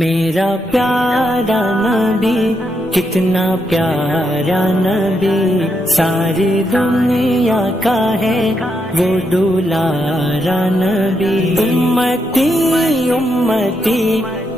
میرا پیارا نبی کتنا پیارا نبی، ساری دنیا کا ہے وہ دولارا نبی۔ امتی امتی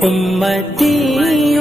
امتی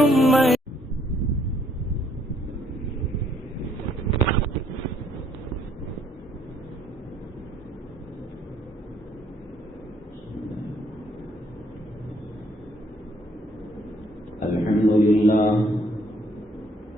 امتی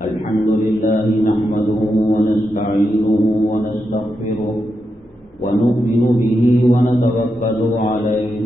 الحمد لله نحمده ونستعينه ونستغفره ونؤمن به ونتوكل عليه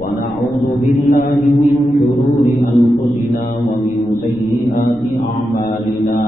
ونعوذ بالله من شرور أنفسنا ومن سيئات أعمالنا،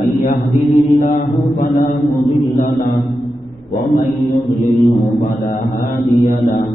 من يهده الله فلا مضل له ومن يضلله فلا هادي له،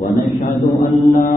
ونشهد أن لا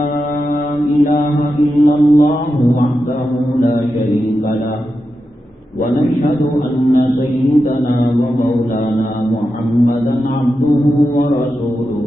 إله إلا الله وحده لا شريك له، ونشهد أن سيدنا ومولانا محمدا عبده ورسوله،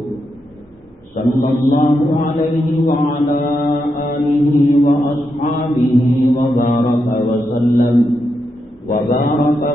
صلى الله عليه وعلى آله وأصحابه وبارك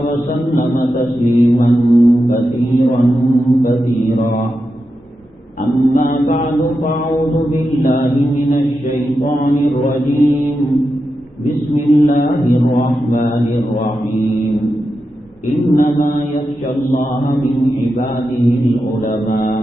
وسلم تسليما كثيرا كثيرا. أما بعد فأعوذ بالله من الشيطان الرجيم، بسم الله الرحمن الرحيم. إنما يخشى الله من عباده العلماء.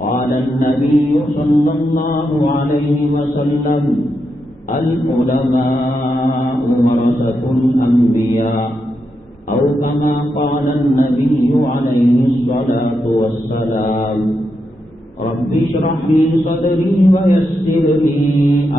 قال النبي صلى الله عليه وسلم: العلماء ورثة الأنبياء، أو كما قال النبي عليه الصلاة والسلام. رب اشرح لي صدري ويسر لي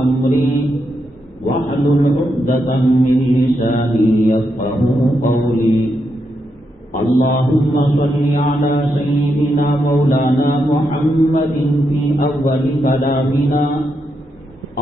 أمري واحلل عقدة من لساني يفقهوا قولي. اللهم صل على سيدنا مولانا محمد في أول كلامنا،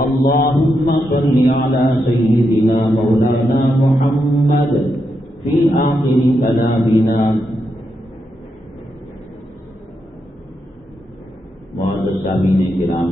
اللهم صل على سيدنا مولانا محمد في آخر كلامنا. معزز سامعین کرام،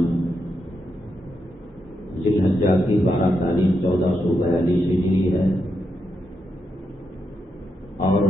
ذی الحجہ کی 12 تاریخ 1442 ہجری ہے اور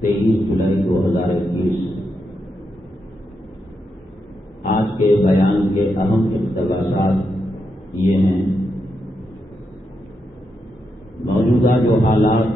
23 جولائی 2021. آج کے بیان کے اہم اقتباسات یہ ہیں: موجودہ جو حالات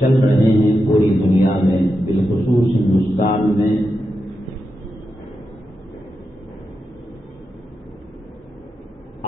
چل رہے ہیں پوری دنیا میں، بالخصوص ہندوستان میں،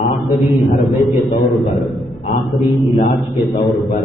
آخری حربے کے طور پر، آخری علاج کے طور پر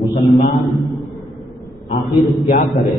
مسلمان آخر کیا کرے؟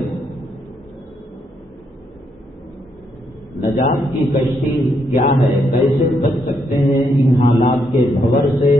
نجات کی کشتی کیا ہے؟ کیسے بچ سکتے ہیں ان حالات کے بھور سے،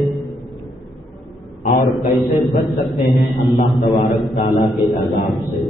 اور کیسے بچ سکتے ہیں اللہ تبارک تعالیٰ کے عذاب سے؟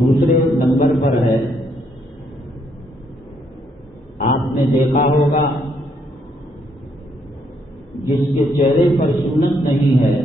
دوسرے نمبر پر ہے، آپ نے دیکھا ہوگا جس کے چہرے پر سنت نہیں ہے،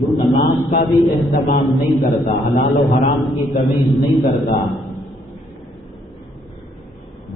جو نماز کا بھی اہتمام نہیں کرتا، حلال و حرام کی تمیز نہیں کرتا،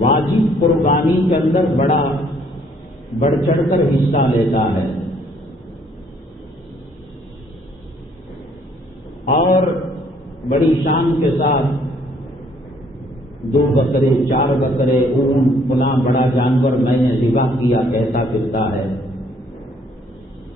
واجب قربانی کے اندر بڑھ چڑھ کر حصہ لیتا ہے اور بڑی شان کے ساتھ 2 بکرے 4 بکرے اونٹ فلاں بڑا جانور میں نے ذبح کیا کہتا پھرتا ہے.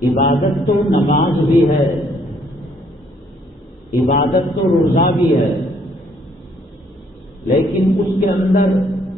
عبادت تو نماز بھی ہے، عبادت تو روزہ بھی ہے، لیکن اس کے اندر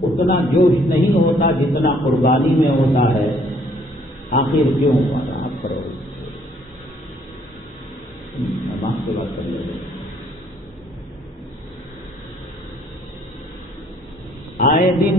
اتنا جوش نہیں ہوتا جتنا قربانی میں ہوتا ہے. آخر کیوں آپ کرو؟ نماز کے بعد کر لیں. آئے دن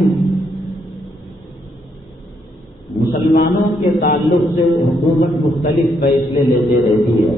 مسلمانوں کے تعلق سے حکومت مختلف فیصلے لیتے رہتی ہے.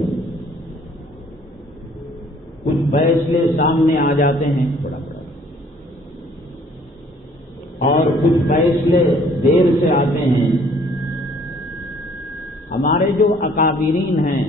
کچھ فیصلے سامنے آ جاتے ہیں بڑا اور کچھ فیصلے دیر سے آتے ہیں. ہمارے جو اکابرین ہیں،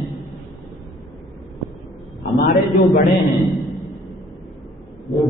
ہمارے جو بڑے ہیں،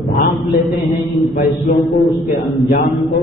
بھانپ لیتے ہیں ان فیصلوں کو، اس کے انجام کو۔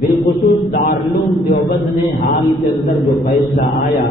بالخصوص دارالعلوم دیوبند نے حال کے اندر جو فیصلہ آیا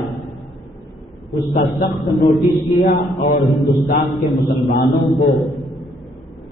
اس کا سخت نوٹس کیا اور ہندوستان کے مسلمانوں کو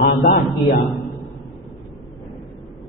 آگاہ کیا۔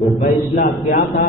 وہ فیصلہ کیا تھا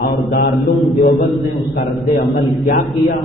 اور دارالعلوم دیوبند نے اس کا رد عمل کیا کیا،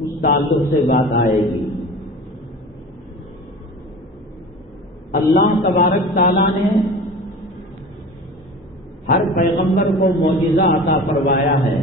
اس تعلق سے بات آئے گی۔ اللہ تبارک تعالیٰ نے ہر پیغمبر کو معجزہ عطا فرمایا ہے۔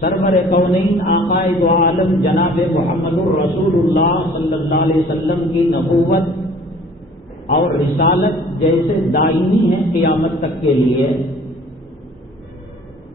سرور کونین آقا دو عالم جناب محمد الرسول اللہ صلی اللہ علیہ وسلم کی نبوت اور رسالت جیسے دائمی ہے قیامت تک کے لیے،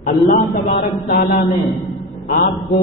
اللہ تبارک تعالیٰ نے آپ کو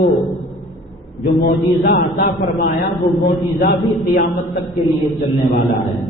جو معجزہ عطا فرمایا وہ معجزہ بھی قیامت تک کے لیے چلنے والا ہے۔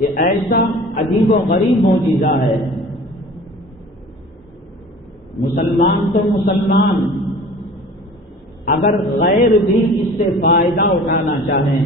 یہ ایسا عجیب و غریب معجزہ ہے، مسلمان تو مسلمان، اگر غیر بھی اس سے فائدہ اٹھانا چاہیں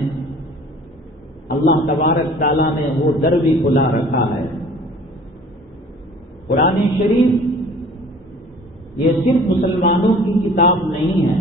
اللہ تبارک تعالیٰ نے وہ در بھی کھلا رکھا ہے۔ قرآن شریف یہ صرف مسلمانوں کی کتاب نہیں ہے،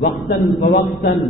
وقتاً فوقتاً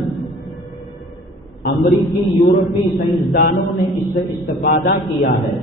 امریکی یورپی سائنسدانوں نے اس سے استفادہ کیا ہے۔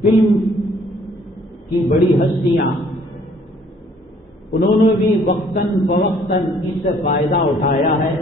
فلم کی بڑی ہستیاں انہوں نے بھی وقتاً فوقتاً اس سے فائدہ اٹھایا ہے،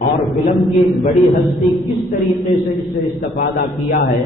اور فلم کی بڑی ہستی کس طریقے سے اس سے استفادہ کیا ہے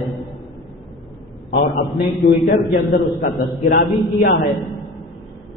اور اپنے ٹویٹر کے اندر اس کا تذکرہ بھی کیا ہے،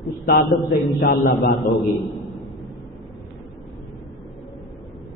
اس تعلق سے انشاءاللہ بات ہوگی۔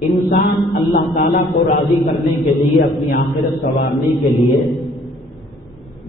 انسان اللہ تعالیٰ کو راضی کرنے کے لیے، اپنی آخرت سنوارنے کے لیے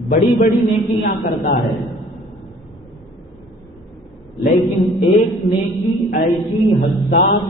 بڑی بڑی نیکیاں کرتا ہے، لیکن ایک نیکی ایسی حساس،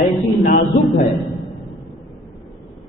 ایسی نازک ہے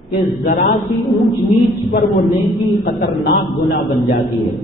کہ ذرا سی اونچ نیچ پر وہ نیکی خطرناک گناہ بن جاتی ہے،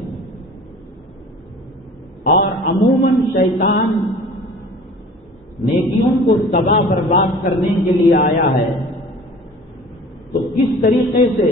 اور عموماً شیطان نیکیوں کو تباہ برباد کرنے کے لیے آیا ہے، تو کس طریقے سے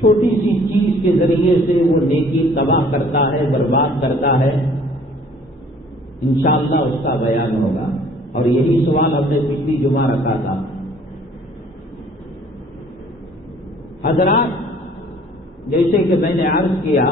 چھوٹی سی چیز کے ذریعے سے وہ نیکی تباہ کرتا ہے، برباد کرتا ہے، انشاءاللہ اس کا بیان ہوگا۔ اور یہی سوال ہم نے پچھلی جمعہ رکھا تھا۔ حضرات، جیسے کہ میں نے عرض کیا،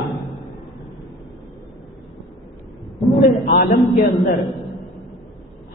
پورے عالم کے اندر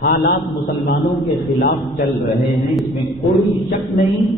حالات مسلمانوں کے خلاف چل رہے ہیں، اس میں کوئی شک نہیں۔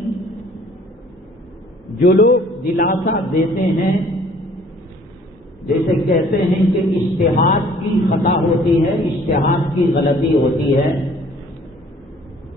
جو لوگ دلاسا دیتے ہیں، جیسے کہتے ہیں کہ اجتہاد کی خطا ہوتی ہے، اجتہاد کی غلطی ہوتی ہے،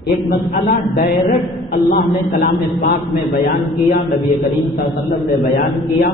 ایک مسئلہ ڈائریکٹ اللہ نے کلام پاک میں بیان کیا، نبی کریم صلی اللہ علیہ وسلم نے بیان کیا،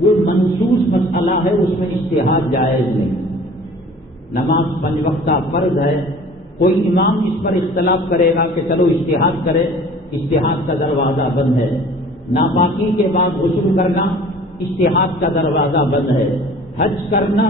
وہ منصوص مسئلہ ہے، اس میں اجتہاد جائز نہیں۔ نماز 5 وقتہ فرض ہے، کوئی امام اس پر اختلاف کرے گا کہ چلو اجتہاد کرے، اجتہاد کا دروازہ بند ہے۔ ناپاکی کے بعد غسل کرنا، اجتہاد کا دروازہ بند ہے۔ حج کرنا،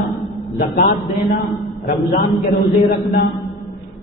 زکوٰۃ دینا، رمضان کے روزے رکھنا،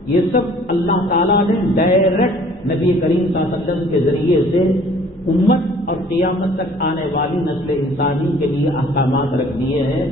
یہ سب اللہ تعالیٰ نے ڈائریکٹ نبی کریم صلی اللہ علیہ وسلم کے ذریعے سے امت اور قیامت تک آنے والی نسل انسانی کے لیے احکامات رکھ دیے ہیں۔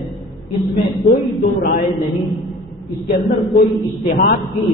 اس میں کوئی دو رائے نہیں، اس کے اندر کوئی اجتہاد کی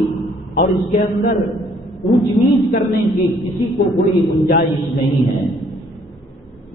اور اس کے اندر اونچ نیچ کرنے کی کسی کو کوئی گنجائش نہیں ہے۔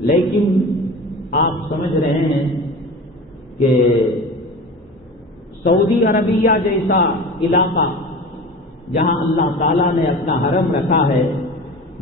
لیکن آپ سمجھ رہے ہیں کہ سعودی عربیہ جیسا علاقہ جہاں اللہ تعالیٰ نے اپنا حرم رکھا ہے،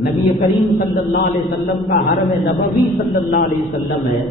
نبی کریم صلی اللہ علیہ وسلم کا حرم نبوی صلی اللہ علیہ وسلم ہے،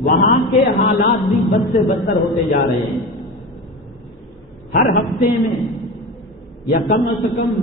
وہاں کے حالات بھی بد سے بدتر ہوتے جا رہے ہیں۔ ہر ہفتے میں یا کم سے کم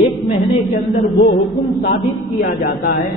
1 مہینے کے اندر وہ حکم ثابت کیا جاتا ہے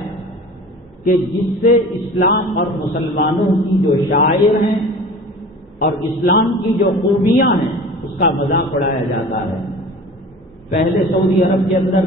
کہ جس سے اسلام اور مسلمانوں کی جو شاعر ہیں اور اسلام کی جو خوبیاں ہیں اس کا مذاق اڑایا جاتا ہے۔ پہلے سعودی عرب کے اندر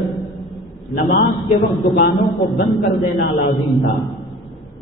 نماز کے وقت دکانوں کو بند کر دینا لازم تھا،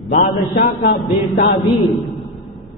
بادشاہ کا بیٹا بھی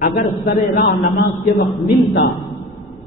اگر سر راہ نماز کے وقت ملتا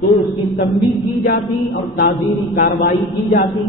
تو اس کی تنبیہ کی جاتی اور تعزیری کارروائی کی جاتی،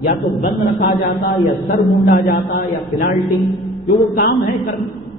یا تو بند رکھا جاتا یا سر مونڈا جاتا یا پینالٹی، جو وہ کام ہے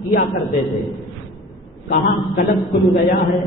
کیا کرتے تھے۔ کہاں کلب کھل گیا ہے،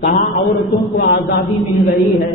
کہاں عورتوں کو آزادی مل گئی ہے،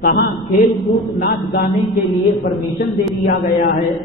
کہاں کھیل کود ناچ گانے کے لیے پرمیشن دے دیا گیا ہے،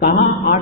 کہاں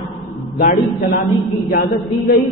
گاڑی چلانے کی اجازت دی گئی۔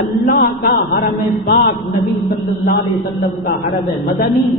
اللہ کا حرم پاک، نبی صلی اللہ علیہ وسلم کا حرم مدنی،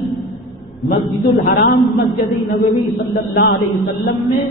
مسجد الحرام، مسجد نبوی صلی اللہ علیہ وسلم میں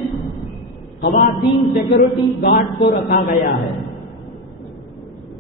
خواتین سیکورٹی گارڈ کو رکھا گیا ہے۔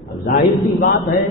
اب ظاہر سی بات ہے،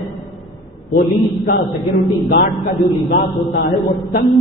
پولیس کا سیکورٹی گارڈ کا جو لباس ہوتا ہے وہ تنگ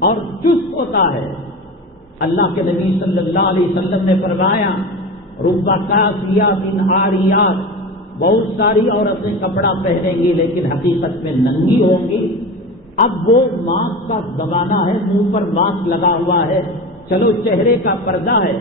اور چست ہوتا ہے۔ اللہ کے نبی صلی اللہ علیہ وسلم نے فرمایا ربا کاسیات عاریات، بہت ساری عورتیں کپڑا پہنیں گی لیکن حقیقت میں ننگی ہوں گی۔ اب وہ ماسک کا زمانہ ہے، منہ پر ماسک لگا ہوا ہے، چلو چہرے کا پردہ ہے۔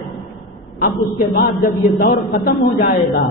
اب اس کے بعد جب یہ دور ختم ہو جائے گا،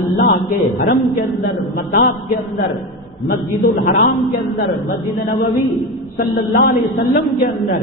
اللہ کے حرم کے اندر، مطاف کے اندر، مسجد الحرام کے اندر، مسجد نبوی صلی اللہ علیہ وسلم کے اندر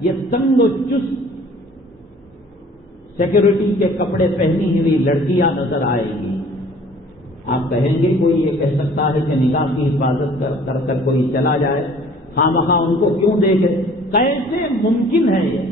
یہ تنگ و چست سیکورٹی کے کپڑے پہنی ہوئی لڑکیاں نظر آئیں گی۔ آپ کہیں گے کوئی یہ کہہ سکتا ہے کہ نگاہ کی حفاظت کر کر کوئی چلا جائے، خواہ ان کو کیوں دیکھے؟ کیسے ممکن ہے یہ؟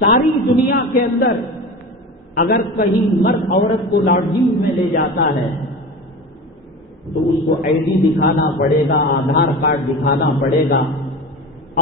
ساری دنیا کے اندر اگر کہیں مرد عورت کو لاڈجنگ میں لے جاتا ہے تو اس کو آئی ڈی دکھانا پڑے گا، آدھار کارڈ دکھانا پڑے گا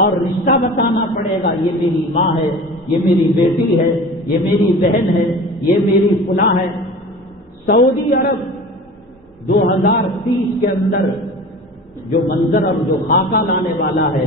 اور رشتہ بتانا پڑے گا، یہ میری ماں ہے، یہ میری بیٹی ہے، یہ میری بہن ہے، یہ میری فلاں ہے۔ سعودی عرب 2030 کے اندر جو منظر اور جو خاکہ لانے والا ہے،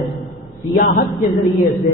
سیاحت کے ذریعے سے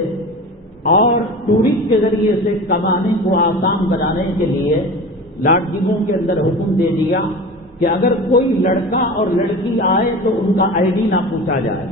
اور ٹورسٹ کے ذریعے سے کمانے کو آسان بنانے کے لیے لاڈجنگوں کے اندر حکم دے دیا کہ اگر کوئی لڑکا اور لڑکی آئے تو ان کا آئی ڈی نہ پوچھا جائے۔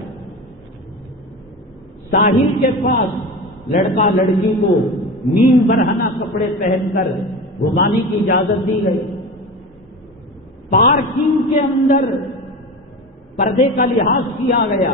ساحل کے پاس لڑکا لڑکی کو نیم برہنہ کپڑے پہن کر گھمانے کی اجازت دی گئی۔ پارکنگ کے اندر پردے کا لحاظ کیا گیا،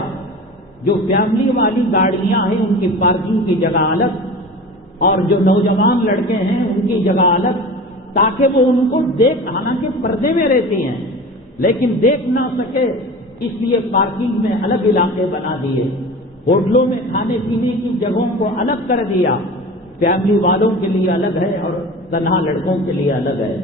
جو فیملی والی گاڑیاں ہیں ان کی پارکنگ کی جگہ الگ اور جو نوجوان لڑکے ہیں ان کی جگہ الگ، تاکہ وہ ان کو دیکھ، حالانکہ پردے میں رہتی ہیں لیکن دیکھ نہ سکے، اس لیے پارکنگ میں الگ علاقے بنا دیے۔ ہوٹلوں میں کھانے پینے کی جگہوں کو الگ کر دیا، فیملی والوں کے لیے الگ ہے اور تنہا لڑکوں کے لیے الگ ہے۔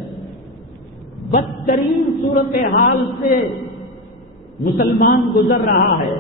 بدترین صورتحال سے مسلمان گزر رہا ہے،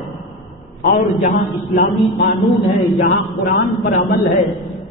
اور جہاں اسلامی قانون ہے، جہاں قرآن پر عمل ہے،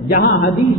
جہاں حدیث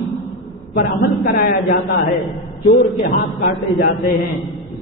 پر عمل کرایا جاتا ہے، چور کے ہاتھ کاٹے جاتے ہیں،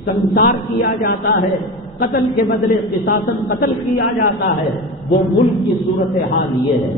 سنسار کیا جاتا ہے، قتل کے بدلے قصاصاً قتل کیا جاتا ہے، وہ ملک کی صورتحال یہ ہے۔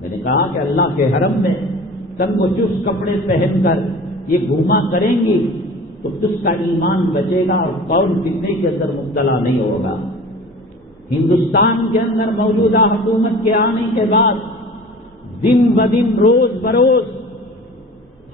میں نے کہا کہ اللہ کے حرم میں تنگ و چست کپڑے پہن کر یہ گھوما کریں گی تو اس کا ایمان بچے گا اور قوم فتنے کے اندر مبتلا نہیں ہوگا۔ ہندوستان کے اندر موجودہ حکومت کے آنے کے بعد دن بدن، روز بروز،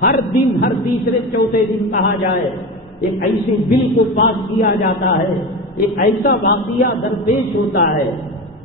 ہر دن، ہر تیسرے چوتھے دن کہا جائے ایک ایسے بل کو پاس کیا جاتا ہے، ایک ایسا واقعہ درپیش ہوتا ہے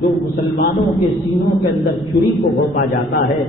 جو مسلمانوں کے سینوں کے اندر چھری کو گھونپا جاتا ہے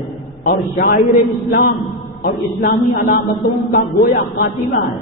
اور شاعر اسلام اور اسلامی علامتوں کا گویا خاتمہ ہے۔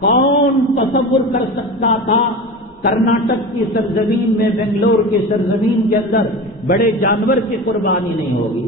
کون تصور کر سکتا تھا کرناٹک کی سرزمین میں، بنگلور کی سرزمین کے اندر بڑے جانور کی قربانی نہیں ہوگی؟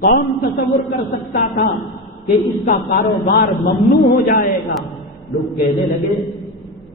کون تصور کر سکتا تھا کہ اس کا کاروبار ممنوع ہو جائے گا؟ لوگ کہنے لگے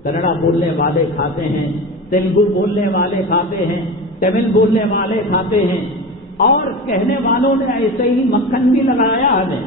کنڑا بولنے والے کھاتے ہیں، تیلگو بولنے والے کھاتے ہیں، تمل بولنے والے کھاتے ہیں، اور کہنے والوں نے ایسے ہی مکھن بھی لگایا ہمیں،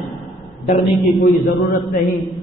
ڈرنے کی کوئی ضرورت نہیں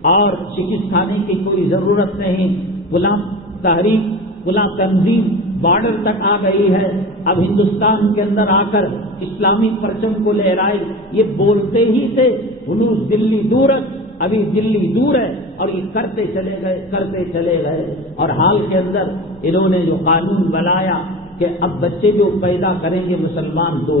اور شکست کھانے کی کوئی ضرورت نہیں۔ غلام تحریک، غلام تنظیم بارڈر تک آ گئی ہے، اب ہندوستان کے اندر آ کر اسلامی پرچم کو لہرائے، یہ بولتے ہی تھے ہنوز دلی دورت، ابھی دلی دور ہے، اور یہ کرتے چلے گئے اور حال کے اندر انہوں نے جو قانون بنایا کہ اب بچے جو پیدا کریں گے مسلمان دو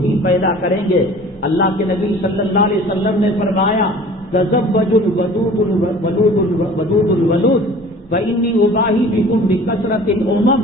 ہی پیدا کریں گے۔ اللہ کے نبی صلی اللہ علیہ وسلم نے فرمایا تزوج الودود الودود الودود الولود، فإنی أباہی بکم بکثرت الأمم،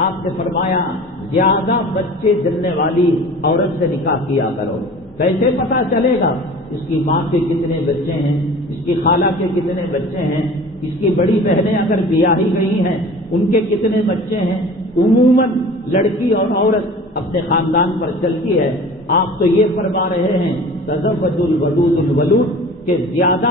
آپ نے فرمایا زیادہ بچے جننے والی عورت سے نکاح کیا کرو۔ کیسے پتا چلے گا؟ اس کی ماں کے کتنے بچے ہیں، اس کی خالہ کے کتنے بچے ہیں، اس کی بڑی بہنیں اگر بیاہی گئی ہیں ان کے کتنے بچے ہیں۔ عموماً لڑکی اور عورت اپنے خاندان پر چلتی ہے، آپ تو یہ فرما رہے ہیں تزوج الودود الولود کہ زیادہ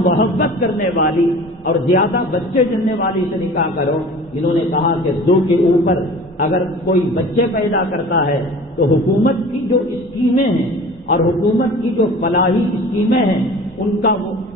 محبت کرنے والی اور زیادہ بچے جننے والی سے نکاح کرو۔ انہوں نے کہا کہ 2 کے اوپر اگر کوئی بچے پیدا کرتا ہے تو حکومت کی جو اسکیمیں ہیں اور حکومت کی جو فلاحی اسکیمیں ہیں ان کا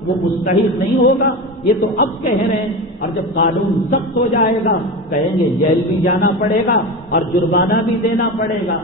وہ مستحق نہیں ہوگا۔ یہ تو اب کہہ رہے ہیں، اور جب قانون سخت ہو جائے گا کہیں گے جیل بھی جانا پڑے گا اور جرمانہ بھی دینا پڑے گا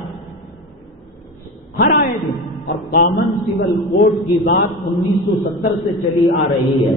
ہر آئے دن۔ اور کامن سول کوڈ کی بات 1970 سے چلی آ رہی ہے،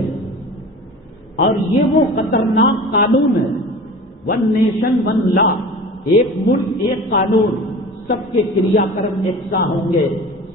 اور یہ وہ خطرناک قانون ہے، 1 نیشن 1 لا، ایک ملک ایک قانون، سب کے کریا کرم یکساں ہوں گے،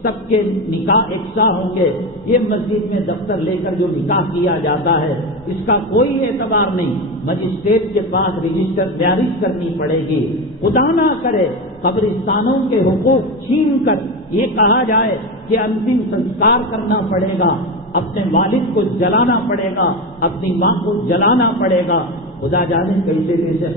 سب کے نکاح یکساں ہوں گے۔ یہ مسجد میں دفتر لے کر جو نکاح کیا جاتا ہے اس کا کوئی اعتبار نہیں، مجسٹریٹ کے پاس رجسٹر جاری کرنی پڑے گی۔ خدا نہ کرے قبرستانوں کے حقوق چھین کر یہ کہا جائے کہ انتم سنسکار کرنا پڑے گا، اپنے والد کو جلانا پڑے گا، اپنی ماں کو جلانا پڑے گا۔ خدا جانے کیسے کیسے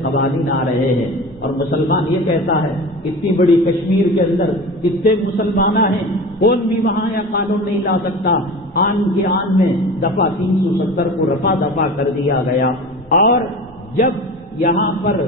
قوانین آ رہے ہیں، اور مسلمان یہ کہتا ہے اتنی بڑی کشمیر کے اندر کتنے مسلمان ہیں، کون بھی وہاں یا قانون نہیں لا سکتا۔ آن کے آن میں دفعہ 370 کو رفع دفع کر دیا گیا، اور جب یہاں پر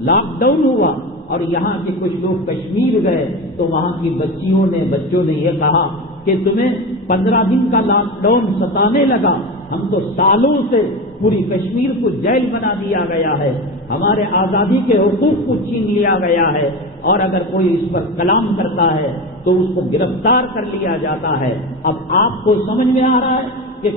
لاک ڈاؤن ہوا اور یہاں کے کچھ لوگ کشمیر گئے تو وہاں کی بچوں نے یہ کہا کہ تمہیں 15 دن کا لاک ڈاؤن ستانے لگا، ہم تو سالوں سے پوری کشمیر کو جیل بنا دیا گیا ہے، ہمارے آزادی کے حقوق کو چھین لیا گیا ہے، اور اگر کوئی اس پر کلام کرتا ہے تو اس کو گرفتار کر لیا جاتا ہے۔ اب آپ کو سمجھ میں آ رہا ہے کہ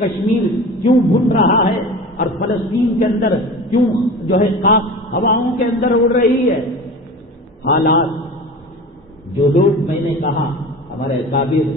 کشمیر کیوں بھن رہا ہے اور فلسطین کے اندر کیوں جو ہے خاک ہواؤں کے اندر اڑ رہی ہے۔ حالات جو لوگ میں نے کہا ہمارے اکابر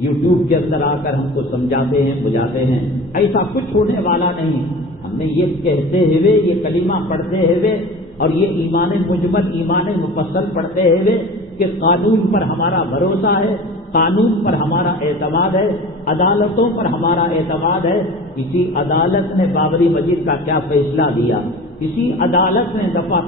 یوٹیوب کے اندر آ کر ہم کو سمجھاتے ہیں بجھاتے ہیں، ایسا کچھ ہونے والا نہیں۔ ہم نے یہ کہتے ہوئے، یہ کلمہ پڑھتے ہوئے اور یہ ایمان مجمل ایمان مفصل پڑھتے ہوئے کہ قانون پر ہمارا بھروسہ ہے، قانون پر ہمارا اعتماد ہے، عدالتوں پر ہمارا اعتماد ہے۔ کسی عدالت نے بابری مسجد کا کیا فیصلہ دیا، کسی عدالت نے دفعہ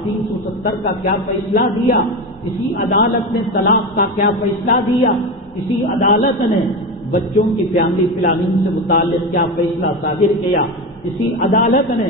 370 کا کیا فیصلہ دیا، کسی عدالت نے طلاق کا کیا فیصلہ دیا، کسی عدالت نے بچوں کی فیملی پلاننگ سے متعلق کیا فیصلہ صادر کیا، کسی عدالت نے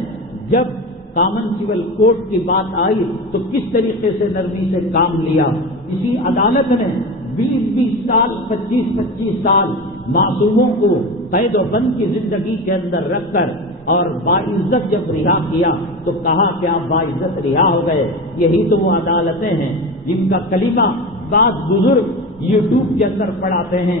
جب کامن سول کوڈ کی بات آئی تو کس طریقے سے نرمی سے کام لیا، کسی عدالت نے 20 سال 25 سال معصوموں کو قید و بند کی زندگی کے اندر رکھ کر اور باعزت جب رہا کیا تو کہا کہ آپ باعزت رہا ہو گئے۔ یہی تو وہ عدالتیں ہیں جن کا کلمہ بعض بزرگ یوٹیوب کے اندر پڑھاتے ہیں۔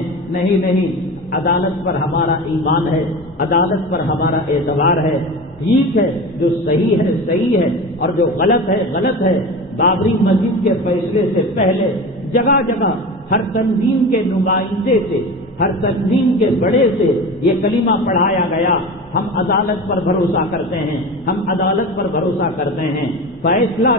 نہیں، عدالت پر ہمارا ایمان ہے، عدالت پر ہمارا اعتبار ہے۔ ٹھیک ہے، جو صحیح ہے صحیح ہے اور جو غلط ہے غلط ہے۔ بابری مسجد کے فیصلے سے پہلے جگہ جگہ ہر تنظیم کے نمائندے سے، ہر تنظیم کے بڑے سے یہ کلمہ پڑھایا گیا، ہم عدالت پر بھروسہ کرتے ہیں، ہم عدالت پر بھروسہ کرتے ہیں۔ فیصلہ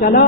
چلا،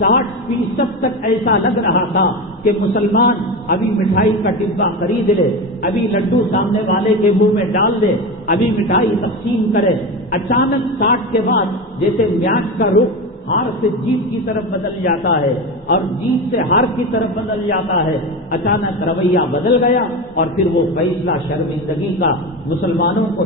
60% تک ایسا لگ رہا تھا کہ مسلمان ابھی مٹھائی کا ڈبہ خرید لے، ابھی لڈو سامنے والے کے منہ میں ڈال دے، ابھی مٹھائی تقسیم کرے۔ اچانک 60 کے بعد جیسے میچ کا رخ ہار سے جیت کی طرف بدل جاتا ہے اور جیت سے ہار کی طرف بدل جاتا ہے، اچانک رویہ بدل گیا اور پھر وہ فیصلہ شرمندگی کا مسلمانوں کو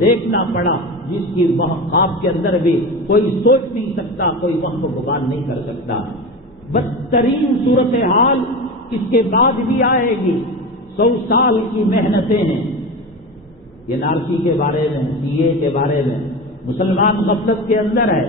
دیکھنا پڑا، جس کی وہ خواب کے اندر بھی کوئی سوچ نہیں سکتا، کوئی وہم کو گمان نہیں کر سکتا۔ بدترین صورتحال اس کے بعد بھی آئے گی۔ 100 سال کی محنتیں ہیں، یہ نارسی کے بارے میں، CA کے بارے میں، مسلمان غفلت کے اندر ہے،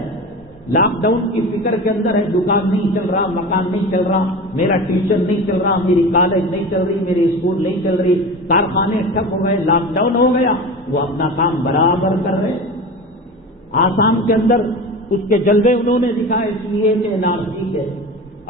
لاک ڈاؤن کی فکر کے اندر ہے، دکان نہیں چل رہا، مکان نہیں چل رہا، میرا ٹیوشن نہیں چل رہا، میری کالج نہیں چل رہی، میری اسکول نہیں چل رہی، کارخانے ٹھپ ہو گئے، لاک ڈاؤن ہو گیا، وہ اپنا کام برابر کر رہے۔ آسام کے اندر اس کے جلوے انہوں نے دکھائے CA کے NRC کے،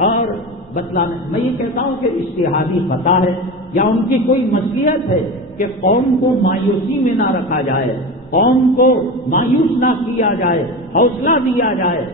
اور بتلانے میں یہ کہتا ہوں کہ اشتہادی فتح ہے یا ان کی کوئی مصلحت ہے کہ قوم کو مایوسی میں نہ رکھا جائے، قوم کو مایوس نہ کیا جائے، حوصلہ دیا جائے.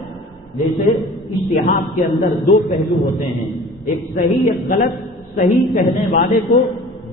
جیسے اجتہاد کے اندر دو پہلو ہوتے ہیں، ایک صحیح ایک غلط. صحیح کہنے والے کو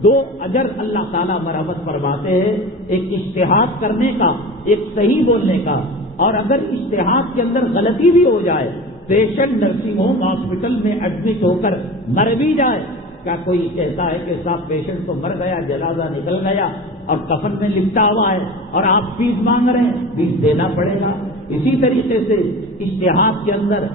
2 اجر اللہ تعالیٰ مرحمت فرماتے ہیں، ایک اجتہاد کرنے کا، ایک صحیح بولنے کا. اور اگر اجتہاد کے اندر غلطی بھی ہو جائے، پیشنٹ نرسنگ ہوم ہاسپٹل میں ایڈمٹ ہو کر مر بھی جائے، کیا کوئی کہتا ہے کہ صاحب پیشنٹ تو مر گیا، جنازہ نکل گیا اور کفن میں لپٹا ہوا ہے اور آپ فیس مانگ رہے ہیں؟ فیس دینا پڑے گا. اسی طریقے سے اجتہاد کے اندر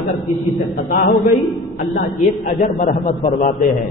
اگر کسی سے خطا ہو گئی، اللہ 1 اجر مرحمت فرماتے ہیں.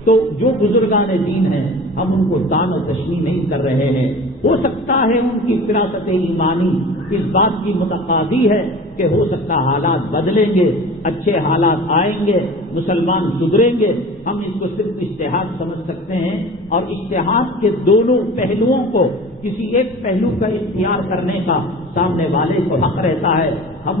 تو جو بزرگان دین ہیں ہم ان کو دان و تشمیع نہیں کر رہے ہیں. ہو سکتا ہے ان کی فراست ایمانی اس بات کی متقاضی ہے کہ ہو سکتا حالات بدلیں گے، اچھے حالات آئیں گے، مسلمان سدھریں گے. ہم اس کو صرف اجتہاد سمجھ سکتے ہیں، اور اجتہاد کے دونوں پہلوؤں کو کسی ایک پہلو کا اختیار کرنے کا سامنے والے کو حق رہتا ہے. ہم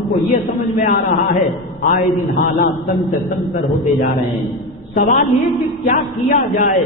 کو یہ سمجھ میں آ رہا ہے آئے دن حالات تنتر ہوتے جا رہے ہیں. سوال یہ کہ کیا کیا جائے؟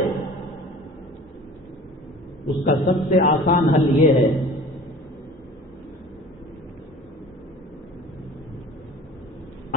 اس کا سب سے آسان حل یہ ہے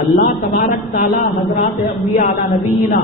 اللہ تبارک تعالی حضرات انبیاء علی نبینا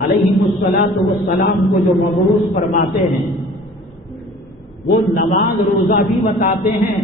علیہم الصلاۃ والسلام کو جو مبعوث فرماتے ہیں، وہ نماز روزہ بھی بتاتے ہیں،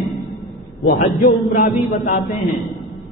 وہ حج و عمرہ بھی بتاتے ہیں،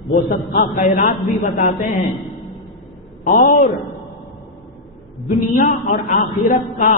وہ صدقہ خیرات بھی بتاتے ہیں، اور دنیا اور آخرت کا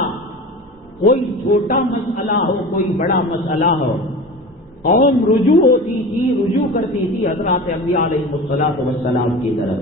کوئی چھوٹا مسئلہ ہو، کوئی بڑا مسئلہ ہو، قوم رجوع کرتی تھی حضرات انبیاء علیہ الصلوۃ والسلام کی طرف.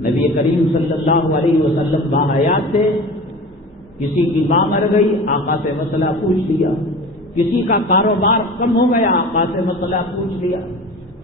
نبی کریم صلی اللہ علیہ وسلم باحیات تھے. کسی کی ماں مر گئی، آقا سے مسئلہ پوچھ لیا. کسی کا کاروبار کم ہو گیا، آقا سے مسئلہ پوچھ لیا.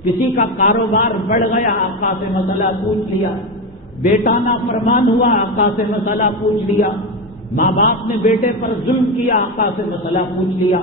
کسی کا کاروبار بڑھ گیا، آقا سے مسئلہ پوچھ لیا. بیٹا نافرمان ہوا، آقا سے مسئلہ پوچھ لیا. ماں باپ نے بیٹے پر ظلم کیا، آقا سے مسئلہ پوچھ لیا.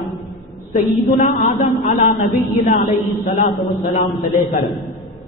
سیدنا آدم علی نبینا علیہ الصلوۃ والسلام سے لے کر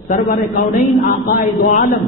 سرور کونین آقائے دو عالم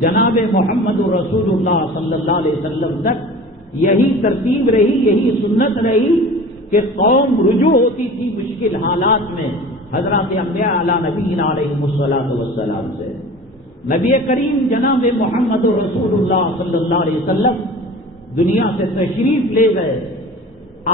جناب محمد رسول اللہ صلی اللہ علیہ وسلم تک یہی ترتیب رہی، یہی سنت رہی کہ قوم رجوع ہوتی تھی مشکل حالات میں حضرات انبیاء علی نبینا علیہ الصلوۃ والسلام سے. نبی کریم جناب محمد رسول اللہ صلی اللہ علیہ وسلم دنیا سے تشریف لے گئے.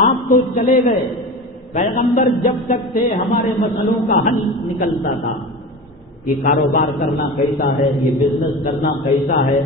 آپ تو چلے گئے، پیغمبر جب تک تھے ہمارے مسئلوں کا حل نکلتا تھا. یہ کاروبار کرنا کیسا ہے، یہ بزنس کرنا کیسا ہے،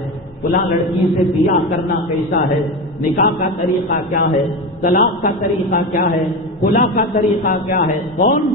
فلاں لڑکی سے بیاہ کرنا کیسا ہے، نکاح کا طریقہ کیا ہے، طلاق کا طریقہ کیا ہے، خلا کا طریقہ کیا ہے، کون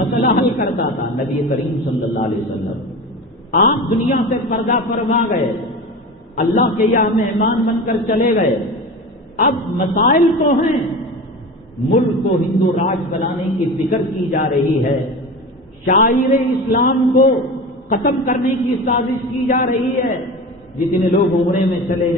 مسئلہ حل کرتا تھا؟ نبی کریم صلی اللہ علیہ وسلم. آپ دنیا سے پردہ فرما گئے، اللہ کے یہاں مہمان بن کر چلے گئے. اب مسائل تو ہیں، ملک کو ہندو راج بنانے کی فکر کی جا رہی ہے، شاعر اسلام کو ختم کرنے کی سازش کی جا رہی ہے. جتنے لوگ عمرے میں چلے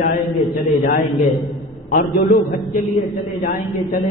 جائیں گے اور جو لوگ حج کے لیے چلے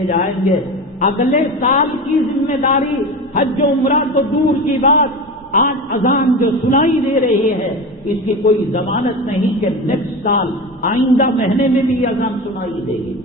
جائیں گے. اگلے سال کی ذمہ داری حج و عمرہ تو دور کی بات، آج اذان جو سنائی دے رہی ہے اس کی کوئی ضمانت نہیں کہ نیکسٹ سال آئندہ مہینے میں بھی اذان سنائی دے گی.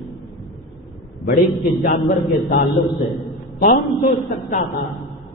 بڑے کے جانور کے تعلق سے کون سوچ سکتا تھا؟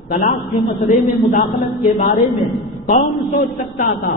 طلاق کے مسئلے میں مداخلت کے بارے میں کون سوچ سکتا تھا؟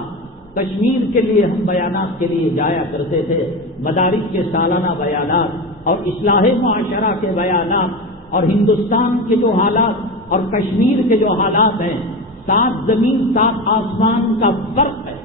کشمیر کے لیے ہم بیانات کے لیے جایا کرتے تھے، مدارس کے سالانہ بیانات اور اصلاح معاشرہ کے بیانات، اور ہندوستان کے جو حالات اور کشمیر کے جو حالات ہیں، 7 زمین 7 آسمان کا فرق ہے.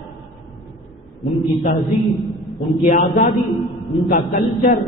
ان کی تہذیب، ان کی آزادی، ان کا کلچر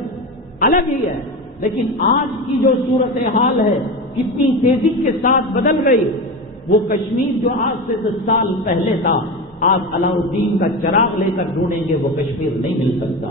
الگ ہی ہے. لیکن آج کی جو صورتحال ہے کتنی تیزی کے ساتھ بدل گئی. وہ کشمیر جو آج سے 10 سال پہلے تھا، آج علاؤ الدین کا چراغ لے کر ڈھونڈیں گے وہ کشمیر نہیں مل سکتا.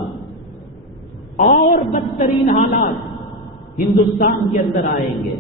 اور بدترین حالات ہندوستان کے اندر آئیں گے.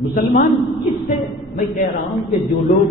مسلمان کس سے؟ میں کہہ رہا ہوں کہ جو لوگ،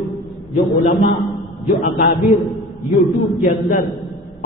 جو علماء، جو اکابر یوٹیوب کے اندر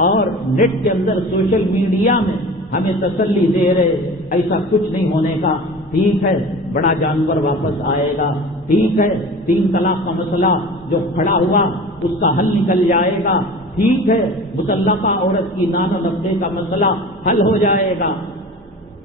اور نیٹ کے اندر سوشل میڈیا میں ہمیں تسلی دے رہے ایسا کچھ نہیں ہونے کا، ٹھیک ہے بڑا جانور واپس آئے گا، ٹھیک ہے 3 طلاق کا مسئلہ جو کھڑا ہوا اس کا حل نکل جائے گا، ٹھیک ہے مطلقہ عورت کی 99 کا مسئلہ حل ہو جائے گا.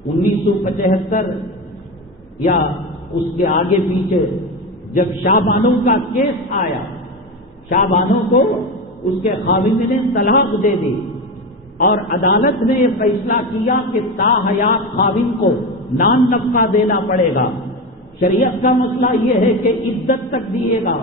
1975 یا اس کے آگے پیچھے جب شاہ بانو کا کیس آیا، شاہ بانو کو اس کے خاوند نے طلاق دے دی اور عدالت نے یہ فیصلہ کیا کہ تا حیات خاوند کو نان نفقہ دینا پڑے گا۔ شریعت کا مسئلہ یہ ہے کہ عدت تک دیے گا،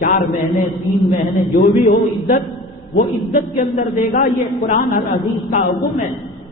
4 مہینے 3 مہینے جو بھی ہو عدت، وہ عدت کے اندر دے گا۔ یہ قرآن اور حدیث کا حکم ہے،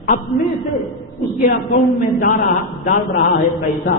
اپنے سے اس کے اکاؤنٹ میں ڈال رہا ہے پیسہ،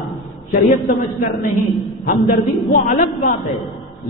شریعت سمجھ کر نہیں، ہمدردی وہ الگ بات ہے۔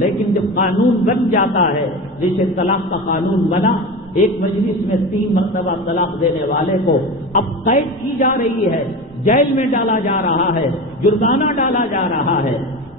لیکن جب قانون بن جاتا ہے، جیسے طلاق کا قانون بنا، ایک مجلس میں 3 مرتبہ طلاق دینے والے کو اب قید کی جا رہی ہے، جیل میں ڈالا جا رہا ہے، جرمانہ ڈالا جا رہا ہے۔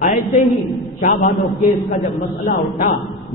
ایسے ہی شاہ بانو کیس کا جب مسئلہ اٹھا،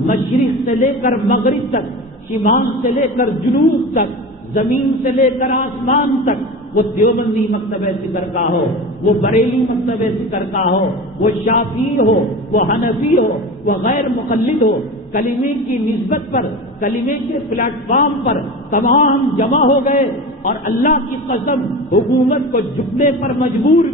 مشرق سے لے کر مغرب تک، شمال سے لے کر جنوب تک، زمین سے لے کر آسمان تک، وہ دیوبندی مکتب فکر کا ہو، وہ بریلی مکتب فکر کا ہو، وہ شافعی ہو، وہ حنفی ہو، وہ غیر مقلد ہو، کلمے کی نسبت پر، کلمے کے پلیٹ فارم پر تمام جمع ہو گئے اور اللہ کی قسم حکومت کو جھکنے پر مجبور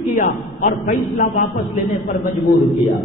کیا اور فیصلہ واپس لینے پر مجبور کیا۔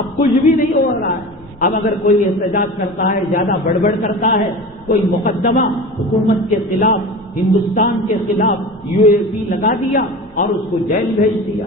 اب کچھ بھی نہیں ہو رہا ہے۔ اب اگر کوئی احتجاج کرتا ہے، زیادہ بڑبڑ کرتا ہے، کوئی مقدمہ حکومت کے خلاف، ہندوستان کے خلاف UAP لگا دیا اور اس کو جیل بھیج دیا۔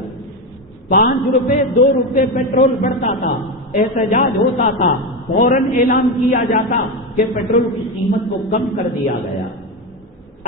5 روپے 2 روپے پیٹرول بڑھتا تھا، احتجاج ہوتا تھا، فوراً اعلان کیا جاتا کہ پیٹرول کی قیمت کو کم کر دیا گیا۔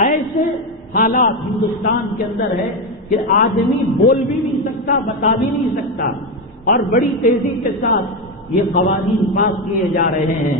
ایسے حالات ہندوستان کے اندر ہے کہ آدمی بول بھی نہیں سکتا، بتا بھی نہیں سکتا، اور بڑی تیزی کے ساتھ یہ قوانین پاس کیے جا رہے ہیں۔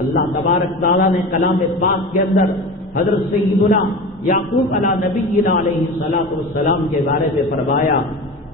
اللہ تبارک تعالیٰ نے کلام پاک کے اندر حضرت سیدنا یعقوب علیہ نبینا علیہ الصلوۃ والسلام کے بارے میں فرمایا،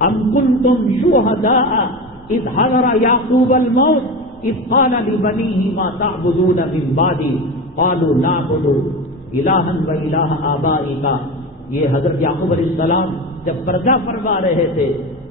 ام کنتم شہداء اذ حضر یعقوب الموت اذ قال لبنیہ ما تعبدون من بعدی قالوا نعبد الہا و الہ آبائک۔ یہ حضرت یعقوب علیہ السلام جب پردہ فرما رہے تھے،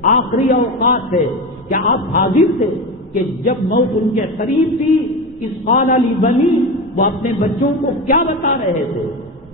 آخری اوقات تھے، کیا آپ حاضر تھے کہ جب موت ان کے قریب تھی، اس قال لبنی، وہ اپنے بچوں کو کیا بتا رہے تھے؟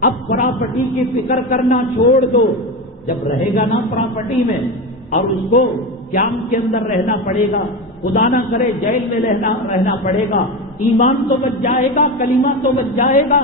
اب پراپرٹی کی فکر کرنا چھوڑ دو، جب رہے گا نا پراپرٹی میں اور اس کو قیام کے اندر رہنا پڑے گا، خدا نہ کرے جیل میں رہنا پڑے گا، ایمان تو بچ جائے گا، کلمہ تو بچ جائے گا۔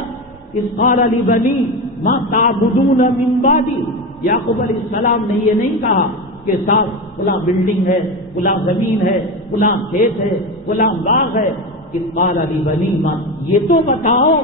اس قال لبنی ما تعبدون من بعدی، یعقوب علیہ السلام نے یہ نہیں کہا کہ صاحب فلاں بلڈنگ ہے، فلاں زمین ہے، فلاں کھیت ہے، فلاں باغ ہے۔ اس قال لبنی ما، یہ تو بتاؤ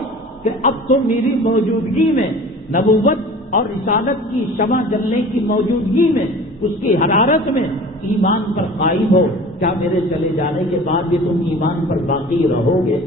کہ اب تو میری موجودگی میں، نبوت اور رسالت کی شمع جلنے کی موجودگی میں، اس کی حرارت میں ایمان پر قائم ہو، کیا میرے چلے جانے کے بعد بھی تم ایمان پر باقی رہو گے؟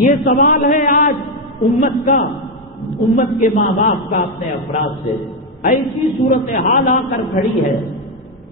یہ سوال ہے آج امت کا، امت کے ماں باپ کا اپنے افراد سے۔ ایسی صورتحال آ کر کھڑی ہے۔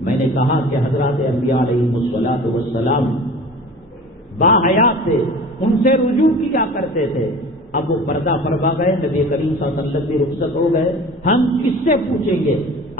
میں نے کہا کہ حضرات انبیاء علیہم الصلوۃ والسلام باحیات تھے، ان سے رجوع کیا کرتے تھے۔ اب وہ پردہ فرما گئے، نبی کریم صلی اللہ علیہ وسلم بھی رخصت ہو گئے، ہم کس سے پوچھیں گے؟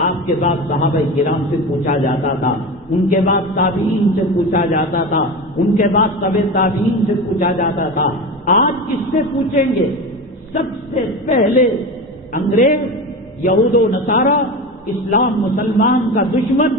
آپ کے بعد صحابہ کرام سے پوچھا جاتا تھا، ان کے بعد تابعین سے پوچھا جاتا تھا، ان کے بعد تبع تابعین سے پوچھا جاتا تھا۔ آج کس سے پوچھیں گے؟ سب سے پہلے انگریز، یہود و نصارہ، اسلام مسلمان کا دشمن،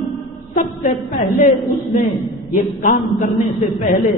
سب سے پہلے اس نے یہ کام کرنے سے پہلے،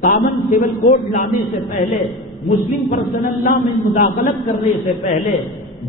کامن سول کوڈ لانے سے پہلے، مسلم پرسنل لا میں مداخلت کرنے سے پہلے،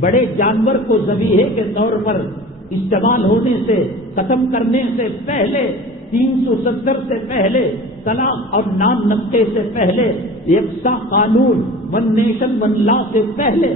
بڑے جانور کو ذبیحے کے طور پر استعمال ہونے سے ختم کرنے سے پہلے، 370 سے پہلے، طلاق اور نام نقطے سے پہلے، یکساں قانون، ون نیشن ون لا سے پہلے،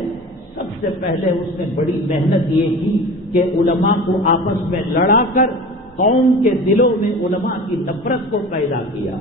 سب سے پہلے اس نے بڑی محنت یہ کی کہ علماء کو آپس میں لڑا کر قوم کے دلوں میں علماء کی نفرت کو پیدا کیا۔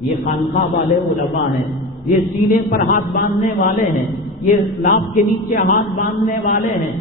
یہ خانقاہ والے علماء ہیں، یہ سینے پر ہاتھ باندھنے والے ہیں، یہ ناف کے نیچے ہاتھ باندھنے والے ہیں۔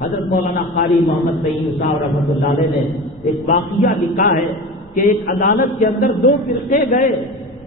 حضرت مولانا قاری محمد طیب صاحب رحمۃ اللہ علیہ نے ایک واقعہ لکھا ہے کہ ایک عدالت کے اندر 2 فرقے گئے،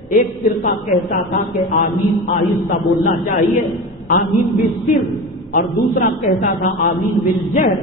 ایک فرقہ کہتا تھا کہ آمین آہستہ بولنا چاہیے، آمین بالسر، اور دوسرا کہتا تھا آمین بالجہر۔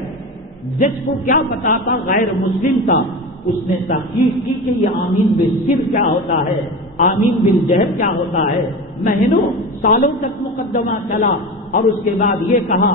جج کو کیا پتا تھا، غیر مسلم تھا، اس نے تحقیق کی کہ یہ آمین بالسر کیا ہوتا ہے، آمین بالجہر کیا ہوتا ہے۔ مہینوں سالوں تک مقدمہ چلا اور اس کے بعد یہ کہا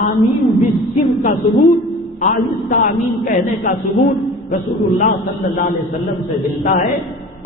آمین بالسر کا ثبوت، آہستہ آمین کہنے کا ثبوت رسول اللہ صلی اللہ علیہ وسلم سے ملتا ہے.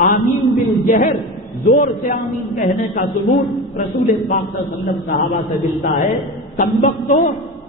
آمین بالجہر، زور سے آمین کہنے کا ثبوت رسول پاک صلی اللہ علیہ وسلم صحابہ سے ملتا ہے. کمبختو،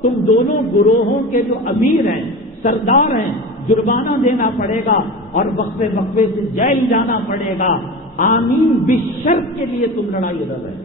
تم دونوں گروہوں کے جو امیر ہیں، سردار ہیں، جرمانہ دینا پڑے گا اور وقفے وقفے سے جیل جانا پڑے گا. آمین بالشرط کے لیے تم لڑائی لڑ رہے ہیں.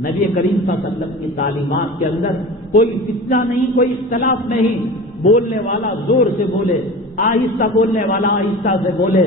نبی کریم صلی اللہ علیہ وسلم کی تعلیمات کے اندر کوئی فتنہ نہیں، کوئی اختلاف نہیں. بولنے والا زور سے بولے، آہستہ بولنے والا آہستہ سے بولے.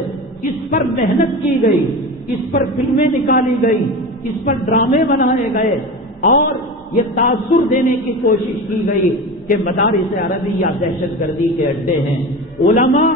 اس پر محنت کی گئی، اس پر فلمیں نکالی گئی، اس پر ڈرامے بنائے گئے اور یہ تاثر دینے کی کوشش کی گئی کہ مدارس عربیہ دہشت گردی کے اڈے ہیں. علماء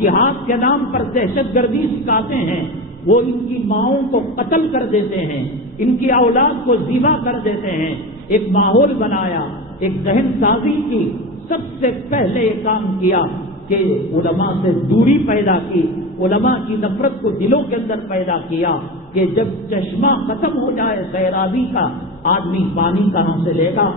جہاد کے نام پر دہشت گردی سکھاتے ہیں. وہ ان کی ماؤں کو قتل کر دیتے ہیں، ان کی اولاد کو ذبح کر دیتے ہیں. ایک ماحول بنایا، ایک ذہن سازی کی. سب سے پہلے یہ کام کیا کہ علماء سے دوری پیدا کی، علماء کی نفرت کو دلوں کے اندر پیدا کیا کہ جب چشمہ ختم ہو جائے سیرابی کا، آدمی پانی کہاں سے لے گا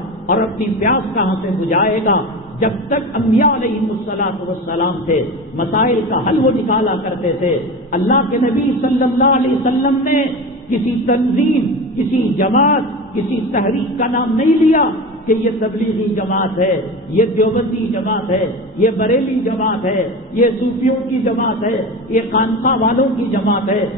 اور اپنی پیاس کہاں سے بجھائے گا. جب تک انبیاء علیہم الصلاۃ والسلام تھے، مسائل کا حل وہ نکالا کرتے تھے. اللہ کے نبی صلی اللہ علیہ وسلم نے کسی تنظیم، کسی جماعت، کسی تحریک کا نام نہیں لیا کہ یہ تبلیغی جماعت ہے، یہ دیوبندی جماعت ہے، یہ بریلی جماعت ہے، یہ صوفیوں کی جماعت ہے، یہ خانقاہ والوں کی جماعت ہے،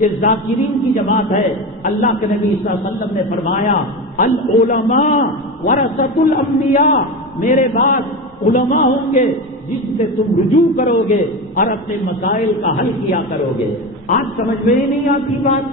یہ ذاکرین کی جماعت ہے. اللہ کے نبی صلی اللہ علیہ وسلم نے فرمایا العلماء ورثۃ الانبیاء، میرے بعد علماء ہوں گے جس سے تم رجوع کرو گے اور اپنے مسائل کا حل کیا کرو گے. آج سمجھ میں ہی نہیں آتی بات.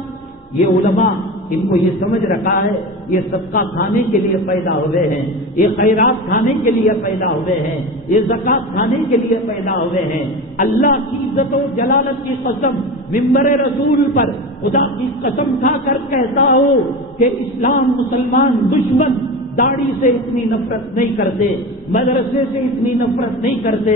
یہ علماء، ان کو یہ سمجھ رکھا ہے یہ صدقہ کھانے کے لیے پیدا ہوئے ہیں، یہ خیرات کھانے کے لیے پیدا ہوئے ہیں، یہ زکوٰۃ کھانے کے لیے پیدا ہوئے ہیں. اللہ کی عزت و جلالت کی قسم ممبر رسول پر خدا کی قسم کھا کر کہتا ہو کہ اسلام مسلمان دشمن داڑھی سے اتنی نفرت نہیں کرتے، مدرسے سے اتنی نفرت نہیں کرتے،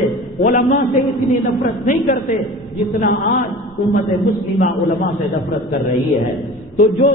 علماء سے اتنی نفرت نہیں کرتے جتنا آج امت مسلمہ علماء سے نفرت کر رہی ہے. تو جو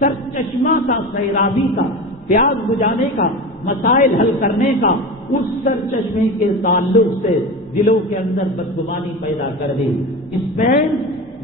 سر چشمہ کا، سیرابی کا، پیاس بجھانے کا، مسائل حل کرنے کا، اس سر چشمے کے تعلق سے دلوں کے اندر بدگمانی پیدا کر دی. اسپین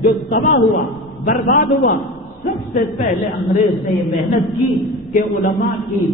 جو تباہ ہوا، برباد ہوا، سب سے پہلے انگریز نے یہ محنت کی کہ علماء کی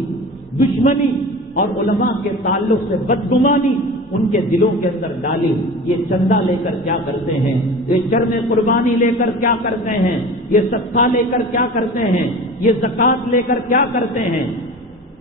دشمنی اور علماء کے تعلق سے بدگمانی ان کے دلوں کے اندر ڈالی. یہ چندہ لے کر کیا کرتے ہیں، یہ چرم قربانی لے کر کیا کرتے ہیں، یہ صدقہ لے کر کیا کرتے ہیں، یہ زکوٰۃ لے کر کیا کرتے ہیں.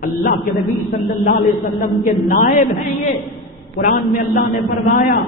اللہ کے نبی صلی اللہ علیہ وسلم کے نائب ہیں یہ. قرآن میں اللہ نے فرمایا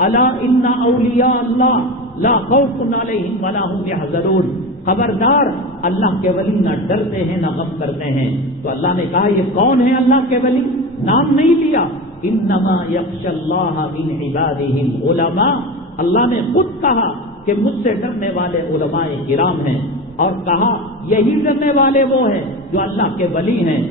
الا ان اولیاء اللہ لا خوف علیہم ولا هم يحزنون، خبردار اللہ کے ولی نہ ڈرتے ہیں نہ غم کرتے ہیں. تو اللہ نے کہا یہ کون ہے اللہ کے ولی؟ نام نہیں لیا. انما یخشی اللہ من عبادہ العلماء، اللہ نے خود کہا کہ مجھ سے ڈرنے والے علماء کرام ہیں، اور کہا یہی ڈرنے والے وہ ہیں جو اللہ کے ولی ہیں.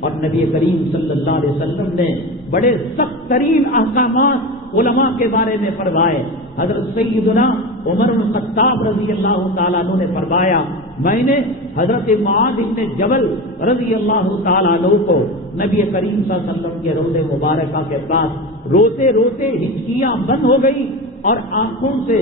اور نبی کریم صلی اللہ علیہ وسلم نے بڑے سخت ترین احکامات علماء کے بارے میں فرمائے. حضرت سیدنا عمر بن خطاب رضی اللہ تعالیٰ عنہ نے فرمایا میں نے حضرت معاذ بن جبل رضی اللہ تعالیٰ عنہ کو نبی کریم صلی اللہ علیہ وسلم کے روضے مبارکہ کے پاس روتے روتے ہچکیاں بند ہو گئی اور آنکھوں سے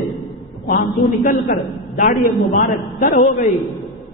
آنسو نکل کر داڑھی مبارک تر ہو گئی.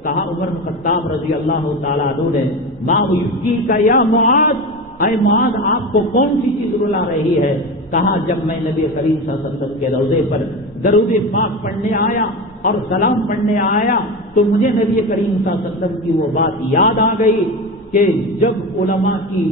کہا عمر بن خطاب رضی اللہ تعالیٰ عنہ نے ما یبکی کا یا معاذ، اے معاذ آپ کو کون سی چیز رلا رہی ہے؟ کہا جب میں نبی کریم صلی اللہ علیہ وسلم کے روضے پر درود پاک پڑھنے آیا اور سلام پڑھنے آیا تو مجھے نبی کریم صلی اللہ علیہ وسلم کی وہ بات یاد آ گئی کہ جب علماء کی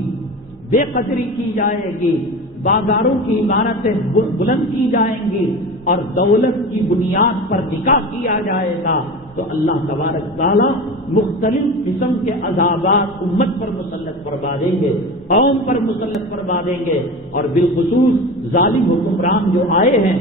بے قدری کی جائے گی، بازاروں کی عمارتیں بلند کی جائیں گی اور دولت کی بنیاد پر نکاح کیا جائے گا تو اللہ تبارک تعالیٰ مختلف قسم کے عذابات امت پر مسلط فرما دیں گے، قوم پر مسلط فرما دیں گے. اور بالخصوص ظالم حکمران جو آئے ہیں،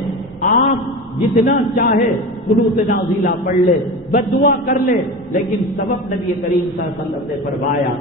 آپ جتنا چاہے قنوت نازلہ پڑھ لے، بددعا کر لے، لیکن سبب نبی کریم صلی اللہ علیہ وسلم نے فرمایا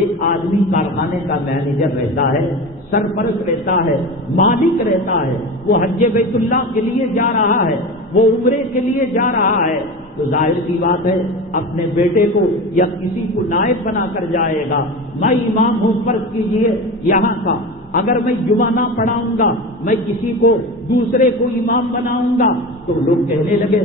ایک آدمی کارخانے کا مینیجر رہتا ہے، سرپرست رہتا ہے، مالک رہتا ہے، وہ حج بیت اللہ کے لیے جا رہا ہے، وہ عمرے کے لیے جا رہا ہے، تو ظاہر سی بات ہے اپنے بیٹے کو یا کسی کو نائب بنا کر جائے گا. میں امام ہوں فرض کیجئے یہاں کا، اگر میں جمعہ نہ پڑھاؤں گا، میں کسی کو دوسرے کو امام بناؤں گا تو لوگ کہنے لگے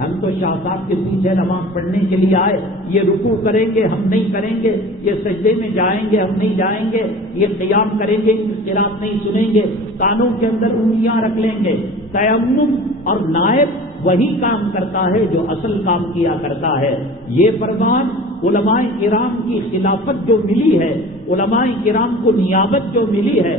ہم تو شاہ صاحب کے پیچھے نماز پڑھنے کے لیے آئے، یہ رکوع کریں گے ہم نہیں کریں گے، یہ سجدے میں جائیں گے ہم نہیں جائیں گے، یہ قیام کریں گے قرات نہیں سنیں گے، کانوں کے اندر انگلیاں رکھ لیں گے. تیمم اور نائب وہی کام کرتا ہے جو اصل کام کیا کرتا ہے. یہ فرمان علماء کرام کی خلافت جو ملی ہے، علماء کرام کو نیابت جو ملی ہے،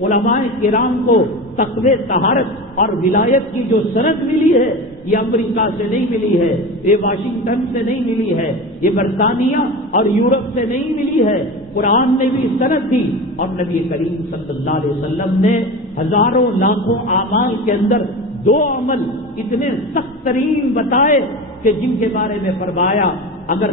علماء کرام کو تقوی طہارت اور ولایت کی جو سند ملی ہے، یہ امریکہ سے نہیں ملی ہے، یہ واشنگٹن سے نہیں ملی ہے، یہ برطانیہ اور یورپ سے نہیں ملی ہے. قرآن نے بھی سند دی اور نبی کریم صلی اللہ علیہ وسلم نے ہزاروں لاکھوں اعمال کے اندر 2 عمل اتنے سخت ترین بتائے کہ جن کے بارے میں فرمایا اگر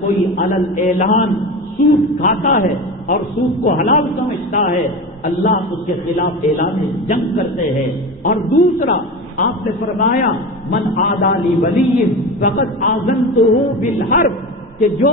کوئی علل اعلان سود کھاتا ہے اور سود کو حلال سمجھتا ہے اللہ اس کے خلاف اعلان جنگ کرتے ہیں. اور دوسرا آپ نے فرمایا من عادی لی ولی فقد آذنتہ بالحرب، کہ جو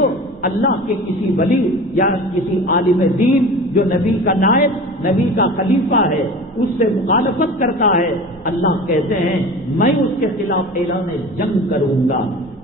اللہ کے کسی ولی یا کسی عالم دین جو نبی کا نائب، نبی کا خلیفہ ہے، اس سے مخالفت کرتا ہے، اللہ کہتے ہیں میں اس کے خلاف اعلان جنگ کروں گا.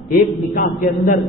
ایک نکاح کے اندر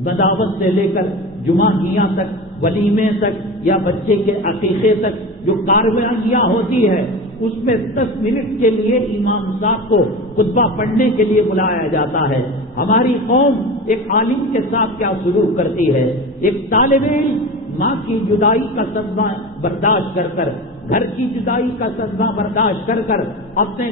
بداوت سے لے کر جمعہ گیاں تک، ولیمے تک یا بچے کے عقیقے تک جو کاروائیاں ہوتی ہے اس میں 10 منٹ کے لیے امام صاحب کو خطبہ پڑھنے کے لیے بلایا جاتا ہے. ہماری قوم ایک عالم کے ساتھ کیا سلوک کرتی ہے؟ ایک طالب علم ماں کی جدائی کا صدمہ برداشت کر کر، گھر کی جدائی کا صدمہ برداشت کر کر اپنے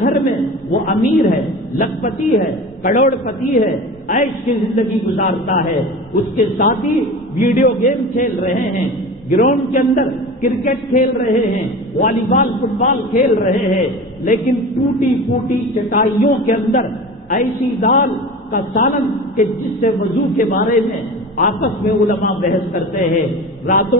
گھر میں وہ امیر ہے، لکھپتی ہے، کروڑ پتی ہے، عیش کی زندگی گزارتا ہے، اس کے ساتھی ویڈیو گیم کھیل رہے ہیں، گراؤنڈ کے اندر کرکٹ کھیل رہے ہیں، والی بال فٹ بال کھیل رہے ہیں، لیکن ٹوٹی پھوٹی چٹائیوں کے اندر ایسی دال کا سالن کہ جس سے وضو کے بارے میں آپس میں علماء بحث کرتے ہیں، راتوں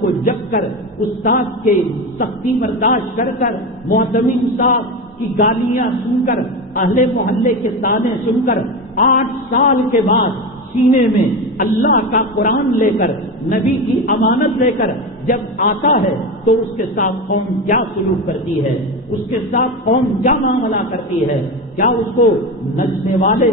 کو جگ کر استاد کے سختی برداشت کر کر، معتمد صاحب کی گالیاں سن کر، اہل محلے کے تانے سن کر، 8 سال کے بعد سینے میں اللہ کا قرآن لے کر، نبی کی امانت لے کر جب آتا ہے تو اس کے ساتھ قوم کیا سلوک کرتی ہے، اس کے ساتھ قوم کیا معاملہ کرتی ہے؟ کیا اس کو نچنے والے،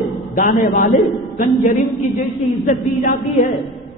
گانے والے، کنجرین کی جیسی عزت دی جاتی ہے؟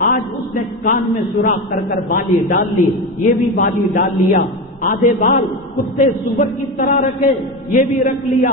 آج اس نے کان میں سوراخ کر کر بالی ڈال لی، یہ بھی بالی ڈال لیا، آدھے بال کتے سور کی طرح رکھے، یہ بھی رکھ لیا،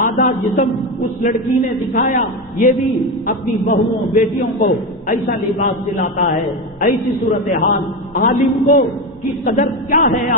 آدھا جسم اس لڑکی نے دکھایا، یہ بھی اپنی بہوؤں بیٹیوں کو ایسا لباس دلاتا ہے. ایسی صورتحال عالم کو کی قدر کیا ہے؟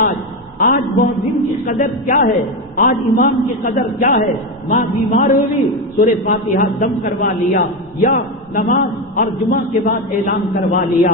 آج مؤذن کی قدر کیا ہے؟ آج امام کی قدر کیا ہے؟ ماں بیمار ہوگی، سورہ فاتحہ دم کروا لیا یا نماز اور جمعہ کے بعد اعلان کروا لیا.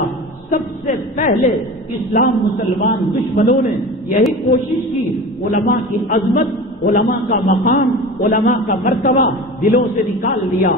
سب سے پہلے اسلام مسلمان دشمنوں نے یہی کوشش کی، علماء کی عظمت، علماء کا مقام، علماء کا مرتبہ دلوں سے نکال دیا.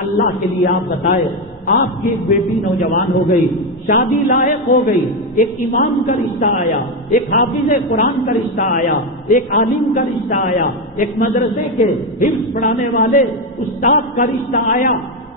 اللہ کے لیے آپ بتائیں، آپ کی ایک بیٹی نوجوان ہو گئی، شادی لائق ہو گئی، ایک امام کا رشتہ آیا، ایک حافظ قرآن کا رشتہ آیا، ایک عالم کا رشتہ آیا، ایک مدرسے کے حفظ پڑھانے والے استاد کا رشتہ آیا.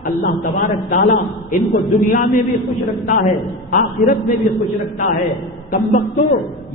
اللہ تبارک تعالیٰ ان کو دنیا میں بھی خوش رکھتا ہے، آخرت میں بھی خوش رکھتا ہے. کمبختو،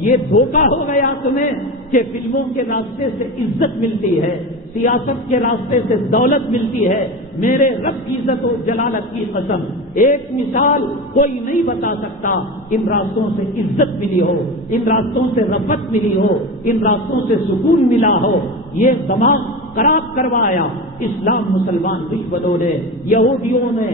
یہ دھوکہ ہو گیا تمہیں کہ فلموں کے راستے سے عزت ملتی ہے، سیاست کے راستے سے دولت ملتی ہے. میرے رب کی عزت و جلالت کی قسم، ایک مثال کوئی نہیں بتا سکتا ان راستوں سے عزت ملی ہو، ان راستوں سے رفعت ملی ہو، ان راستوں سے سکون ملا ہو. یہ دماغ خراب کروایا اسلام مسلمان دشمنوں نے، یہودیوں نے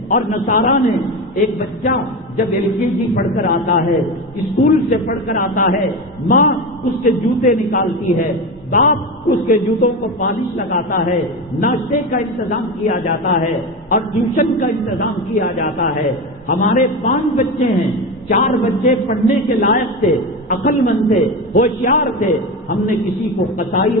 اور نصارا نے. ایک بچہ جب LKG پڑھ کر آتا ہے، اسکول سے پڑھ کر آتا ہے، ماں اس کے جوتے نکالتی ہے، باپ اس کے جوتوں کو پالش لگاتا ہے، ناشتے کا انتظام کیا جاتا ہے اور ٹیوشن کا انتظام کیا جاتا ہے. ہمارے 5 بچے ہیں، 4 بچے پڑھنے کے لائق تھے، عقل مند تھے، ہوشیار تھے، ہم نے کسی کو قصائی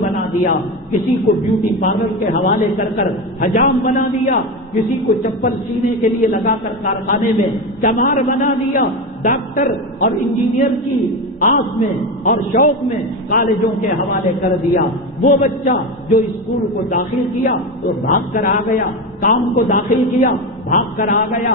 بنا دیا، کسی کو بیوٹی پارلر کے حوالے کر حجام بنا دیا، کسی کو چپل سینے کے لیے لگا کر کارخانے میں چمار بنا دیا، ڈاکٹر اور انجینئر کی آس میں اور شوق میں کالجوں کے حوالے کر دیا۔ وہ بچہ جو اسکول کو داخل کیا تو بھاگ کر آ گیا، کام کو داخل کیا بھاگ کر آ گیا،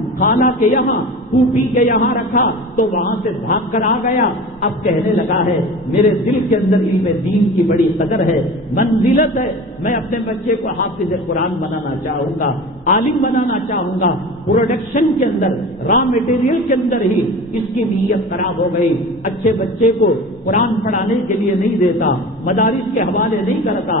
خالہ کے یہاں پھوپھی کے یہاں رکھا تو وہاں سے بھاگ کر آ گیا۔ اب کہنے لگا ہے میرے دل کے اندر علم دین کی بڑی قدر ہے، منزلت ہے، میں اپنے بچے کو حافظ قرآن بنانا چاہوں گا، عالم بنانا چاہوں گا۔ پروڈکشن کے اندر، را مٹیریل کے اندر ہی اس کی نیت خراب ہو گئی، اچھے بچے کو قرآن پڑھانے کے لیے نہیں دیتا، مدارس کے حوالے نہیں کرتا۔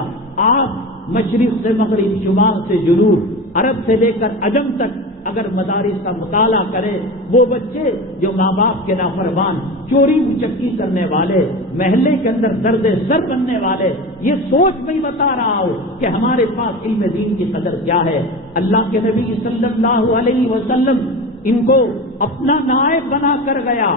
آپ مشرق سے مغرب، شمال سے جنوب، عرب سے لے کر عجم تک اگر مدارس کا مطالعہ کرے، وہ بچے جو ماں باپ کے نافرمان، چوری چکی کرنے والے، محلے کے اندر درد سر بننے والے، یہ سوچ میں بتا رہا ہوں کہ ہمارے پاس علم دین کی قدر کیا ہے۔ اللہ کے نبی صلی اللہ علیہ وسلم ان کو اپنا نائب بنا کر گیا،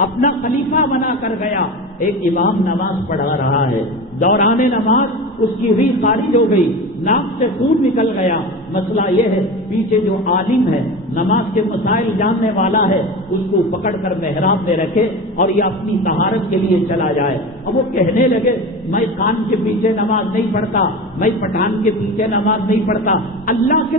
اپنا خلیفہ بنا کر گیا۔ ایک امام نماز پڑھا رہا ہے، دوران نماز اس کی ریح خارج ہو گئی، ناک سے خون نکل گیا۔ مسئلہ یہ ہے پیچھے جو عالم ہے، نماز کے مسائل جاننے والا ہے، اس کو پکڑ کر محراب میں رکھے اور یہ اپنی طہارت کے لیے چلا جائے۔ اب وہ کہنے لگے میں خان کے پیچھے نماز نہیں پڑھتا، میں پٹھان کے پیچھے نماز نہیں پڑھتا۔ اللہ کے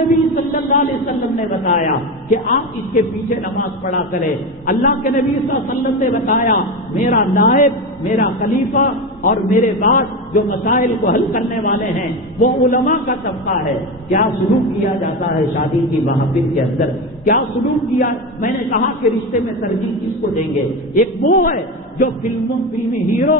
نبی صلی اللہ علیہ وسلم نے بتایا کہ آپ اس کے پیچھے نماز پڑھا کریں۔ اللہ کے نبی صلی اللہ علیہ وسلم نے بتایا میرا نائب، میرا خلیفہ اور میرے بعد جو مسائل کو حل کرنے والے ہیں وہ علماء کا طبقہ ہے۔ کیا سلوک کیا جاتا ہے شادی کی محفل کے اندر، کیا سلوک کیا؟ میں نے کہا کہ رشتے میں ترجیح کس کو دیں گے؟ ایک وہ ہے جو فلمی ہیرو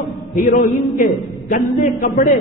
ہیروئن کے گندے کپڑے،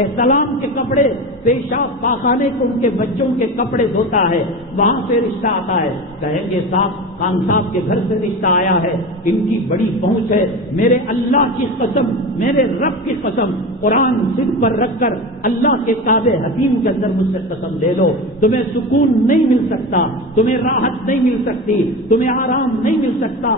احتلام کے کپڑے، پیشاب پاخانے کو ان کے بچوں کے کپڑے دھوتا ہے، وہاں سے رشتہ آتا ہے۔ کہیں گے صاحب خان صاحب کے گھر سے رشتہ آیا ہے، ان کی بڑی پہنچ ہے۔ میرے اللہ کی قسم، میرے رب کی قسم، قرآن سر پر رکھ کر اللہ کے کعب حکیم کے اندر مجھ سے قسم لے لو، تمہیں سکون نہیں مل سکتا، تمہیں راحت نہیں مل سکتی، تمہیں آرام نہیں مل سکتا،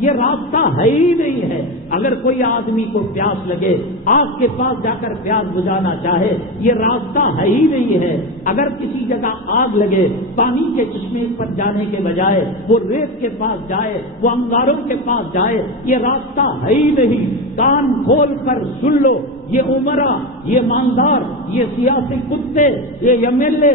یہ راستہ ہے ہی نہیں ہے۔ اگر کوئی آدمی کو پیاس لگے، آگ کے پاس جا کر پیاس بجھانا چاہے، یہ راستہ ہے ہی نہیں ہے۔ اگر کسی جگہ آگ لگے، پانی کے چشمے پر جانے کے بجائے وہ ریت کے پاس جائے، وہ انگاروں کے پاس جائے، یہ راستہ ہے ہی نہیں۔ کان کھول کر سن لو، یہ عمرہ، یہ مالدار، یہ سیاسی کتے، یہ ایم ایل اے،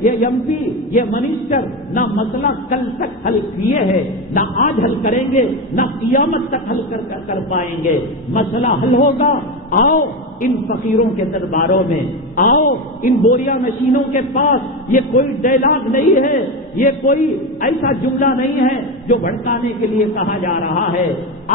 یہ ایم پی، یہ منسٹر نہ مسئلہ کل تک حل کیے ہیں، نہ آج حل کریں گے، نہ قیامت تک حل کر پائیں گے۔ مسئلہ حل ہوگا، آؤ ان فقیروں کے درباروں میں، آؤ ان بوریا نشینوں کے پاس۔ یہ کوئی ڈائلاگ نہیں ہے، یہ کوئی ایسا جملہ نہیں ہے جو بھڑکانے کے لیے کہا جا رہا ہے۔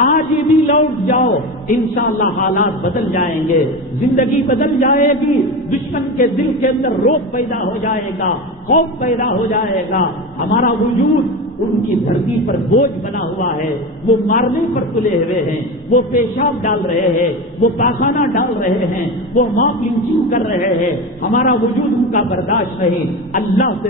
آج بھی لوٹ جاؤ، انشاءاللہ حالات بدل جائیں گے، زندگی بدل جائے گی، دشمن کے دل کے اندر روب پیدا ہو جائے گا، خوف پیدا ہو جائے گا۔ ہمارا وجود ان کی دھرتی پر بوجھ بنا ہوا ہے، وہ مارنے پر تلے ہوئے ہیں، وہ پیشاب ڈال رہے ہیں، وہ پاخانہ ڈال رہے ہیں، وہ ماپ لنچنگ کر رہے ہیں۔ ہمارا وجود ان کا برداشت نہیں۔ اللہ سے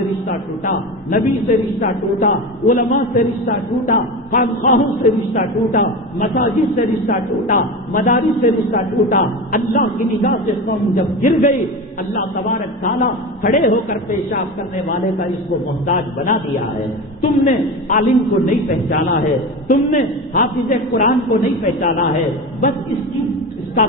رشتہ ٹوٹا، نبی سے رشتہ ٹوٹا، علماء سے رشتہ ٹوٹا، خانقاہوں سے رشتہ ٹوٹا، مساجد سے رشتہ ٹوٹا، مدارس سے رشتہ ٹوٹا۔ اللہ کی نگاہ سے قوم جب گر گئی، اللہ تبارک تعالیٰ کھڑے ہو کر پیشاب کرنے والے کا اس کو محتاج بنا دیا ہے۔ تم نے عالم کو نہیں پہچانا ہے، تم نے حافظ قرآن کو نہیں پہچانا ہے، بس اس کا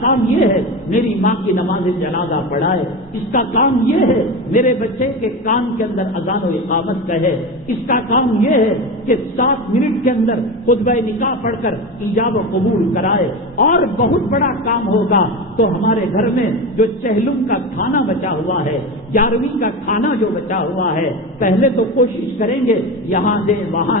کام یہ ہے میری ماں کی نماز جنازہ پڑھائے، اس کا کام یہ ہے میرے بچے کے کان کے اندر اذان و اقامت کہے، اس کا کام یہ ہے کہ 7 منٹ کے اندر خطبہ نکاح پڑھ کر ایجاب و قبول کرائے۔ اور بہت بڑا کام ہوگا تو ہمارے گھر میں جو چہلم کا کھانا بچا ہوا ہے، 11ویں کا کھانا جو بچا ہوا ہے، پہلے تو کوشش کریں گے یہاں دے وہاں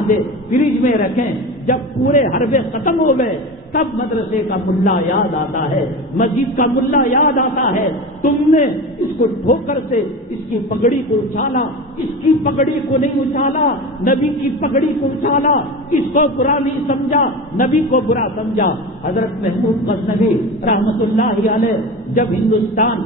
دے، فریج میں رکھیں۔ جب پورے حربے ختم ہو گئے تب مدرسے کا ملا یاد آتا ہے، مسجد کا ملا یاد آتا ہے۔ تم نے اس کو ٹھوکر سے اس کی پگڑی کو اچھالا، اس کی پگڑی کو نہیں اچھالا، نبی کی پگڑی کو اچھالا، اس کو برا نہیں سمجھا، نبی کو برا سمجھا۔ حضرت محمود غزنوی رحمت اللہ علیہ جب ہندوستان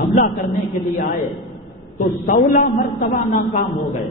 حملہ کرنے کے لیے آئے تو 16 مرتبہ ناکام ہو گئے،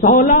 16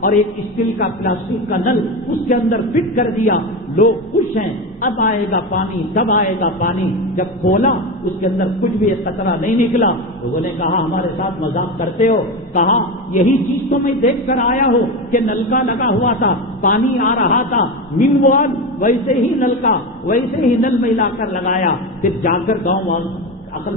اور ایک اسٹیل کا پلاسٹک کا نل اس کے اندر فٹ کر دیا. لوگ خوش ہیں, اب آئے گا پانی, تب آئے گا پانی. جب کھولا اس کے اندر کچھ بھی ایک قطرہ نہیں نکلا. لوگوں نے کہا ہمارے ساتھ مذاق کرتے ہو. کہا یہی چیز تو میں دیکھ کر آیا ہوں کہ نلکا لگا ہوا تھا, پانی آ رہا تھا, منوال ویسے ہی نلکا ویسے ہی نل میں لا کر لگایا. پھر جا کر گاؤں عقل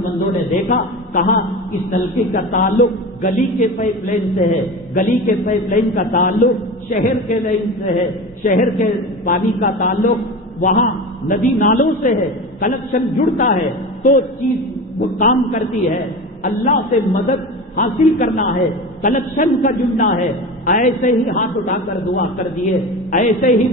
مندوں نے دیکھا, کہا اس نلکے کا تعلق گلی کے پائپ لائن سے ہے, گلی کے پائپ لائن کا تعلق شہر کے لائن سے ہے, شہر کے پانی کا تعلق وہاں ندی نالوں سے ہے. کنیکشن جڑتا ہے تو چیز وہ کام کرتی ہے. اللہ سے مدد حاصل کرنا ہے, کنیکشن کا جڑنا ہے. ایسے ہی ہاتھ اٹھا کر دعا کر دیے, ایسے ہی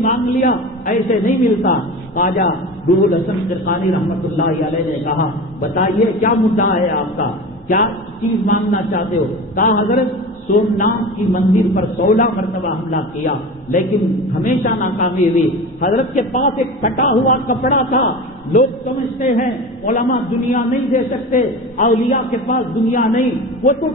مانگ لیا, ایسے نہیں ملتا. خواجہ روح الحسن قرقانی رحمت اللہ علیہ نے کہا بتائیے کیا مدعا ہے آپ کا, کیا چیز مانگنا چاہتے ہو؟ کہا حضرت سومناتھ کی مندر پر 16 مرتبہ حملہ کیا لیکن ہمیشہ ناکامی ہوئی. حضرت کے پاس ایک پھٹا ہوا کپڑا تھا. لوگ سمجھتے ہیں علماء دنیا نہیں دے سکتے, اولیاء کے پاس دنیا نہیں, وہ تو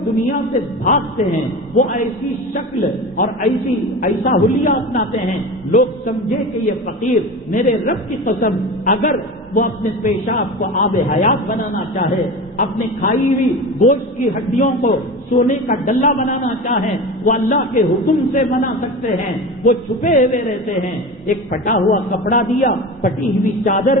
دنیا سے بھاگتے ہیں, وہ ایسی شکل اور ایسا حلیہ اپناتے ہیں لوگ سمجھے کہ یہ فقیر. میرے رب کی قسم اگر وہ اپنے پیشاب کو آب حیات بنانا چاہے, اپنے کھائی ہوئی گوشت کی ہڈیوں کو سونے کا ڈلہ بنانا چاہیں, وہ اللہ کے حکم سے بنا سکتے ہیں. وہ چھپے ہوئے رہتے ہیں. ایک پھٹا ہوا کپڑا دیا, پھٹی ہوئی چادر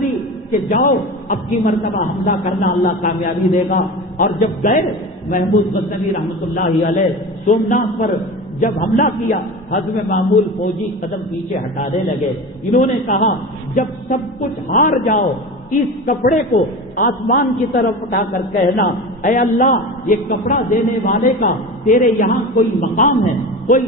دی کہ جاؤ اب کی مرتبہ حملہ کرنا, اللہ کامیابی دے گا. اور جب گئے محمود غزنوی رحمت اللہ علیہ سومناتھ پر جب حملہ کیا, حزم معمول فوجی قدم پیچھے ہٹانے لگے. انہوں نے کہا جب سب کچھ ہار جاؤ اس کپڑے کو آسمان کی طرف اٹھا کر کہنا اے اللہ یہ کپڑا دینے والے کا تیرے یہاں کوئی مقام ہے, کوئی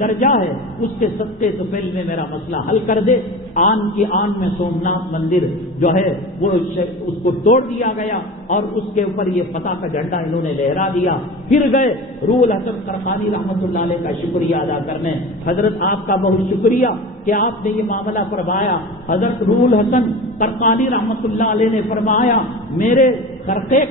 درجہ ہے, اس کے صدقے تو پہلے میں میرا مسئلہ حل کر دے. آن کی آن میں سومناتھ مندر جو ہے وہ اس کو توڑ دیا گیا اور اس کے اوپر یہ فتح کا جھنڈا انہوں نے لہرا دیا. پھر گئے روح الحسن قرقانی رحمت اللہ علیہ کا شکریہ ادا کرنے. حضرت آپ کا بہت شکریہ کہ آپ نے یہ معاملہ فرمایا. حضرت روح الحسن قرقانی رحمت اللہ علیہ نے فرمایا میرے خرقے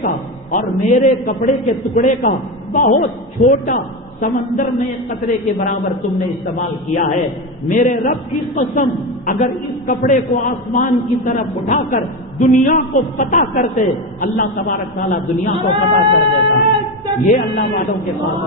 کا اور میرے کپڑے کے ٹکڑے کا بہت چھوٹا سمندر میں قطرے کے برابر تم نے استعمال کیا ہے. میرے رب کی قسم اگر اس کپڑے کو آسمان کی طرف اٹھا کر دنیا کو فتح کرتے اللہ تبارک تعالیٰ دنیا کو فتح کر دیتا. یہ اللہ والوں کے پاس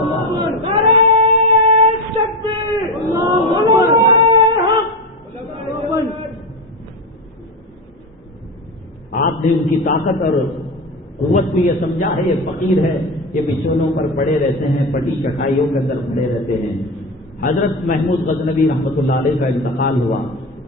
آپ نے ان کی طاقت اور قوت کو یہ سمجھا ہے. یہ فقیر ہے, یہ بچھونوں پر پڑے رہتے ہیں, پٹی چٹائیوں کے اندر پڑے رہتے ہیں. حضرت محمود غزنوی رحمۃ اللہ علیہ کا انتقال ہوا.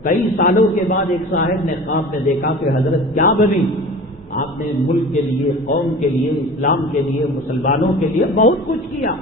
کئی سالوں کے بعد ایک صاحب نے خواب میں دیکھا کہ حضرت کیا بنی, آپ نے ملک کے لیے, قوم کے لیے, اسلام کے لیے, مسلمانوں کے لیے بہت کچھ کیا,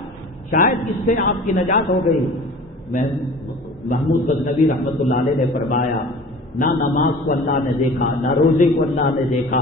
شاید اس سے آپ کی نجات ہو گئی. محمود غزنوی رحمۃ اللہ علیہ نے فرمایا نہ نماز کو اللہ نے دیکھا, نہ روزے کو اللہ نے دیکھا,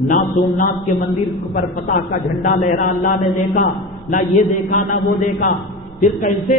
نہ سومناتھ کے مندر پر فتح کا جھنڈا لہرا اللہ نے دیکھا, نہ یہ دیکھا نہ وہ دیکھا. پھر کیسے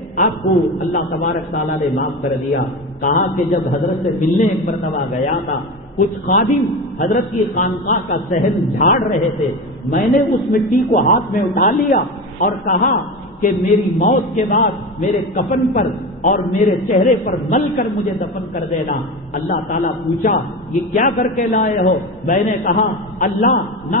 آپ کو اللہ تبارک تعالیٰ نے معاف کر دیا. کہا کہ جب حضرت سے ملنے ایک مرتبہ گیا تھا, کچھ خادم حضرت کی خانقاہ کا صحن جھاڑ رہے تھے, میں نے اس مٹی کو ہاتھ میں اٹھا لیا اور کہا کہ میری موت کے بعد میرے کفن پر اور میرے چہرے پر مل کر مجھے دفن کر دینا. اللہ تعالیٰ پوچھا یہ کیا کر کے لائے ہو؟ میں نے کہا اللہ نہ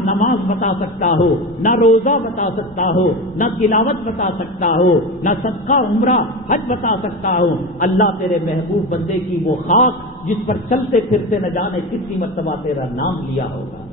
نماز بتا سکتا ہو, نہ روزہ بتا سکتا ہو, نہ تلاوت بتا سکتا ہو, نہ صدقہ عمرہ حج بتا سکتا ہو. اللہ تیرے محبوب بندے کی وہ خاک جس پر چلتے پھرتے نہ جانے کتنی مرتبہ تیرا نام لیا ہوگا.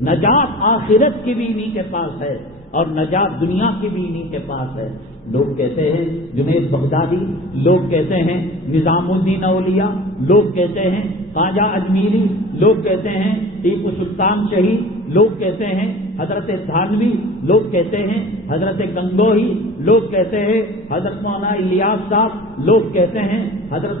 نجات آخرت کی بھی انہی کے پاس ہے اور نجات دنیا کی بھی انہی کے پاس ہے. لوگ کہتے ہیں جنید بغدادی, لوگ کہتے ہیں نظام الدین اولیاء, لوگ کہتے ہیں خواجہ اجمیری, لوگ کہتے ہیں ٹیپو سلطان شہید, لوگ کہتے ہیں حضرت تھانوی, لوگ کہتے ہیں حضرت گنگوہی, لوگ کہتے ہیں حضرت مولانا الیاس صاحب, لوگ کہتے ہیں حضرت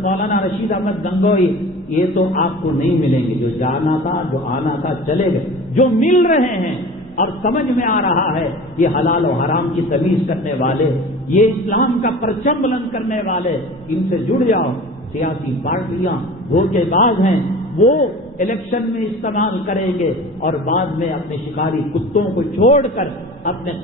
مولانا رشید احمد گنگوہی. یہ تو آپ کو نہیں ملیں گے. جو جانا تھا, جو آنا تھا, چلے گئے. جو مل رہے ہیں اور سمجھ میں آ رہا ہے یہ حلال و حرام کی تمیز کرنے والے, یہ اسلام کا پرچم بلند کرنے والے, ان سے جڑ جاؤ. سیاسی پارٹیاں دھوکے باز ہیں, وہ الیکشن میں استعمال کریں گے اور بعد میں اپنے شکاری کتوں کو چھوڑ کر اپنے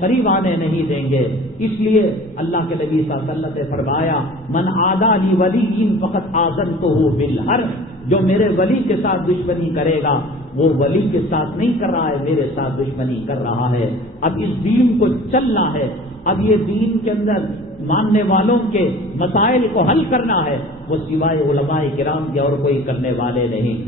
قریب آنے نہیں دیں گے. اس لیے اللہ کے نبی صلی اللہ علیہ وسلم نے فرمایا من عادی لی ولی فقد آذنتہ بالحرب، جو میرے ولی کے ساتھ دشمنی کرے گا وہ ولی کے ساتھ نہیں کر رہا ہے، میرے ساتھ دشمنی کر رہا ہے. اب اس دین کو چلنا ہے، اب یہ دین کے اندر ماننے والوں کے مسائل کو حل کرنا ہے، وہ سوائے علماء کرام کے اور کوئی کرنے والے نہیں.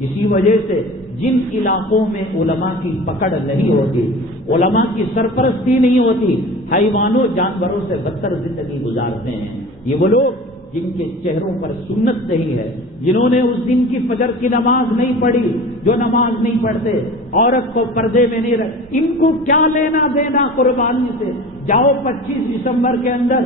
اسی وجہ سے جن علاقوں میں علماء کی پکڑ نہیں ہوتی، علماء کی سرپرستی نہیں ہوتی، حیوانوں جانوروں سے بدتر زندگی گزارتے ہیں. یہ وہ لوگ جن کے چہروں پر سنت نہیں ہے، جنہوں نے اس دن کی فجر کی نماز نہیں پڑھی، جو نماز نہیں پڑھتے، عورت کو پردے میں نہیں رکھ، ان کو کیا لینا دینا قربانی سے. جاؤ 25 دسمبر کے اندر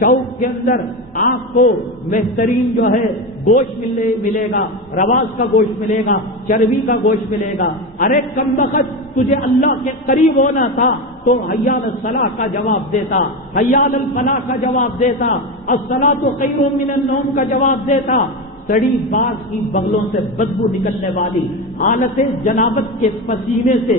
چوک کے اندر آپ کو بہترین جو ہے گوشت ملے گا، رواس کا گوشت ملے گا، چربی کا گوشت ملے گا. ارے کم وقت تجھے اللہ کے قریب ہونا تھا تو حی علی الصلاح کا جواب دیتا، حی علی الفلاح کا جواب دیتا، الصلاۃ خیر من النوم کا جواب دیتا. سڑی باز کی بغلوں سے بدبو نکلنے والی، حالت جنابت کے پسینے سے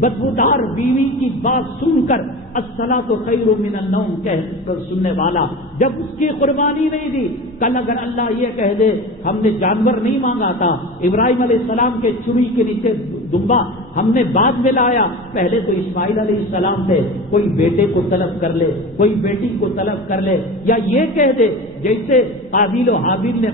بدبودار بیوی کی بات سن کر الصلاۃ خیر من النوم کہہ کر سننے والا جب اس کی قربانی نہیں دی، کل اگر اللہ یہ کہہ دے ہم نے جانور نہیں مانگا تھا، ابراہیم علیہ السلام کے چھری کے نیچے دمبا ہم نے بعد میں لایا، پہلے تو اسماعیل علیہ السلام تھے، کوئی بیٹے کو طلب کر لے، کوئی بیٹی کو طلب کر لے، یا یہ کہہ دے جیسے قابیل و حابیل نے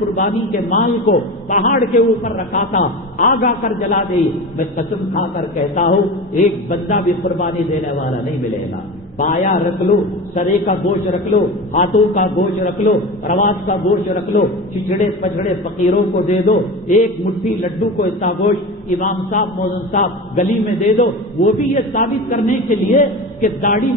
قربانی کے مال کو پہاڑ کے اوپر رکھا تھا، آگ آ کر جلا دی. میں قسم کھا کر کہتا ہوں ایک بندہ بھی قربانی دینے والا نہیں ملے گا. پایا رکھ لو، سرے کا گوشت رکھ لو، ہاتھوں کا گوشت رکھ لو، رواس کا گوشت رکھ لو، چچڑے پچڑے فقیروں کو دے دو، ایک مٹھی لڈو کو اتنا گوشت امام صاحب موزن صاحب گلی میں دے دو، وہ بھی یہ ثابت کرنے کے لیے کہ داڑھی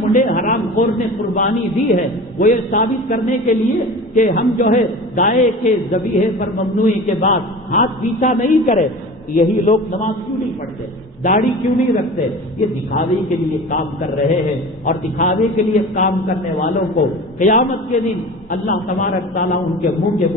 منڈے حرام خور نے قربانی دی ہے، وہ یہ ثابت کرنے کے لیے کہ ہم جو ہے گائے کے ذبیحے پر ممنوعی کے بعد ہاتھ پیچھا نہیں کرے. یہی لوگ نماز کیوں نہیں پڑھتے، داڑھی کیوں نہیں رکھتے؟ یہ دکھاوے کے لیے کام کر رہے ہیں، اور دکھاوے کے لیے کام کرنے والوں کو قیامت کے دن اللہ تبارک تعالیٰ ان کے منہ کے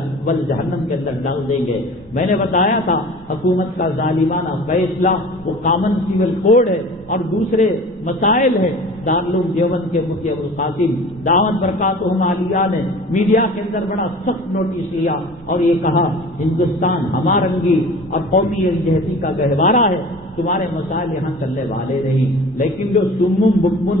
بل جہنم کے اندر ڈال دیں گے. میں نے بتایا تھا حکومت کا ظالمانہ فیصلہ وہ کامن سول کوڈ ہے اور دوسرے مسائل ہیں. دارالعلوم دیوبند کے مفتی ابوالقاسم دعوت برکاتہم عالیہ نے میڈیا کے اندر بڑا سخت نوٹس لیا اور یہ کہا ہندوستان ہمارنگی اور قومی یکجہتی کا گہوارہ ہے، تمہارے مسائل یہاں چلنے والے نہیں. لیکن جو سمم بکمن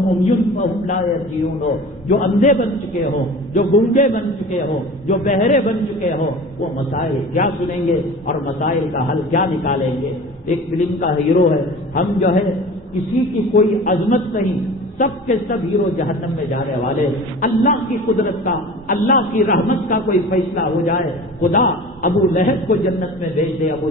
عمیٌ فہم لا یرجعون ہو، جو اندھے بن چکے ہو، جو گونگے بن چکے ہو، جو بہرے بن چکے ہو، وہ مسائل کیا سنیں گے اور مسائل کا حل کیا نکالیں گے؟ ایک فلم کا ہیرو ہے، ہم جو ہے کسی کی کوئی عظمت نہیں، سب کے سب ہیرو جہنم میں جانے والے. اللہ کی قدرت کا، اللہ کی رحمت کا کوئی فیصلہ ہو جائے، خدا ابو لہب کو جنت میں بھیج دے، ابو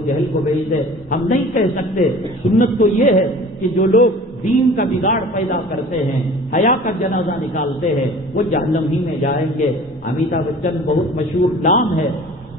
جہل کو بھیج دے، ہم نہیں کہہ سکتے. سنت تو یہ ہے کہ جو لوگ دین کا بگاڑ پیدا کرتے ہیں، حیا کا جنازہ نکالتے ہیں، وہ جہنم ہی میں جائیں گے. امیتابھ بچن بہت مشہور نام ہے.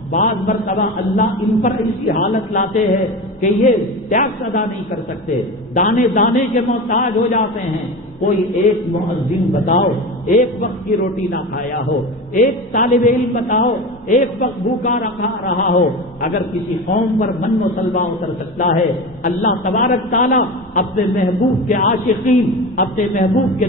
بعض مرتبہ اللہ ان پر ایسی حالت لاتے ہیں کہ یہ ٹیکس ادا نہیں کر سکتے، دانے دانے کے محتاج ہو جاتے ہیں. کوئی ایک مؤذن بتاؤ ایک وقت کی روٹی نہ کھایا ہو، ایک طالب علم بتاؤ ایک وقت بھوکا رہا ہو. اگر کسی قوم پر من و سلوا اتر سکتا ہے، اللہ تبارک تعالیٰ اپنے محبوب کے عاشقین، اپنے محبوب کے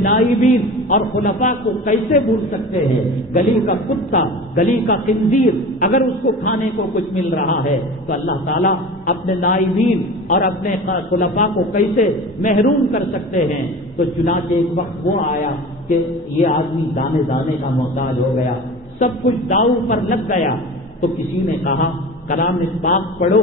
نائبین اور خلفاء کو کیسے بھول سکتے ہیں؟ گلی کا کتا، گلی کا خنزیر اگر اس کو کھانے کو کچھ مل رہا ہے تو اللہ تعالیٰ اپنے نائبین اور اپنے خلفاء کو کیسے محروم کر سکتے ہیں؟ تو چنانچہ ایک وقت وہ آیا کہ یہ آدمی دانے دانے کا محتاج ہو گیا، سب کچھ داؤ پر لگ گیا. تو کسی نے کہا کلام پاک پڑھو،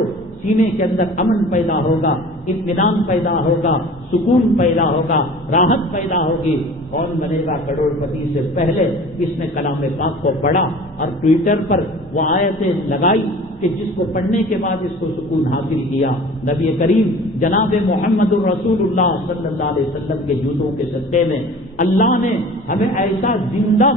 سینے کے اندر امن پیدا ہوگا، اطمینان پیدا ہوگا، سکون پیدا ہوگا، راحت پیدا ہوگی. کون بنے گا کروڑ پتی سے پہلے اس نے کلام پاک کو پڑھا اور ٹویٹر پر وہ آیتیں لگائی کہ جس کو پڑھنے کے بعد اس کو سکون حاصل کیا. نبی کریم جناب محمد الرسول اللہ صلی اللہ علیہ وسلم کے جوتوں کے صدقے میں اللہ نے ہمیں ایسا زندہ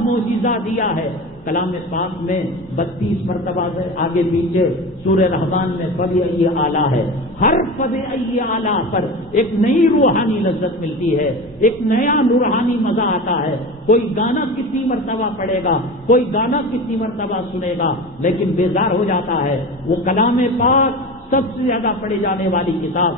معجزہ دیا ہے. کلام پاک میں 32 مرتبہ سے آگے پیچھے سورہ رحمان میں فض ای اعلیٰ ہے. ہر فض ای اعلیٰ پر ایک نئی روحانی لذت ملتی ہے، ایک نیا روحانی مزہ آتا ہے. کوئی گانا کتنی مرتبہ پڑھے گا، کوئی گانا کتنی مرتبہ سنے گا، لیکن بیزار ہو جاتا ہے. وہ کلام پاک سب سے زیادہ پڑھی جانے والی کتاب،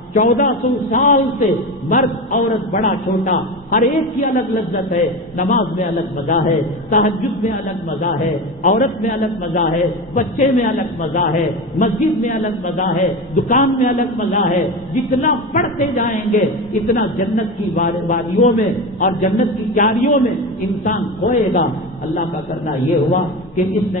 1400 سال سے مرد عورت بڑا چھوٹا ہر ایک کی الگ لذت ہے. نماز میں الگ مزہ ہے، تہجد میں الگ مزہ ہے، عورت میں الگ مزہ ہے، بچے میں الگ مزہ ہے، مسجد میں الگ مزہ ہے، دکان میں الگ مزہ ہے. جتنا پڑھتے جائیں گے اتنا جنت کی وادیوں میں اور جنت کی کیاریوں میں انسان کھوئے گا. اللہ کا کرنا یہ ہوا کہ اس نے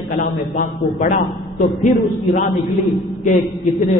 کلام پاک کو پڑھا تو پھر اس کی راہ نکلی کہ کتنے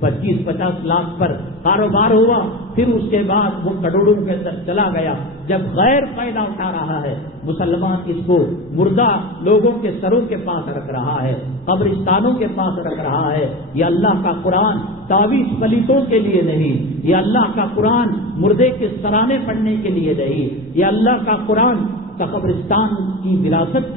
25-50 لاکھ پر کاروبار ہوا. پھر اس کے بعد وہ کروڑوں کے اندر چلا گیا. جب غیر فائدہ اٹھا رہا ہے، مسلمان اس کو مردہ لوگوں کے سروں کے پاس رکھ رہا ہے، قبرستانوں کے پاس رکھ رہا ہے. یہ اللہ کا قرآن تعویذ پلیتوں کے لیے نہیں، یہ اللہ کا قرآن مردے کے سرانے پڑھنے کے لیے نہیں، یہ اللہ کا قرآن کا قبرستان کی وراثت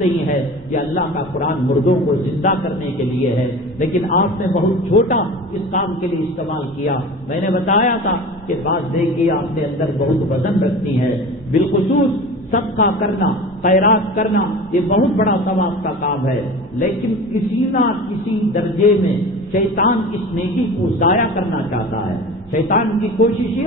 نہیں ہے. یہ اللہ کا قرآن مردوں کو زندہ کرنے کے لیے ہے. لیکن آپ نے بہت چھوٹا اس کام کے لیے استعمال کیا. میں نے بتایا تھا کہ بعض دیکھیے آپ کے اندر بہت وزن رکھتی ہے. بالخصوص صدقہ کرنا، خیرات کرنا، یہ بہت بڑا ثواب کا کام ہے. لیکن کسی نہ کسی درجے میں شیطان اس نیکی کو ضائع کرنا چاہتا ہے. شیطان کی کوشش یہ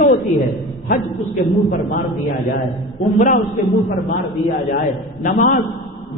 ہوتی ہے حج اس کے منہ پر مار دیا جائے، عمرہ اس کے منہ پر مار دیا جائے، نماز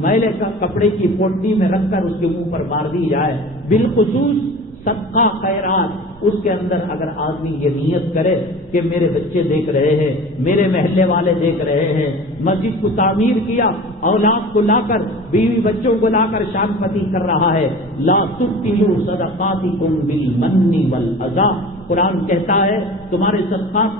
میلے کا کپڑے کی پوٹلی میں رکھ کر اس کے منہ پر مار دی جائے. بالخصوص صدقہ خیرات اس کے اندر اگر آدمی یہ نیت کرے کہ میرے بچے دیکھ رہے ہیں، میرے محلے والے دیکھ رہے ہیں، مسجد کو تعمیر کیا، اولاد کو لا کر، بیوی بچوں کو لا کر شان پتی کر رہا ہے. لا تبطلوا صدقاتکم بالمن والاذى. قرآن کہتا ہے تمہارے صدقات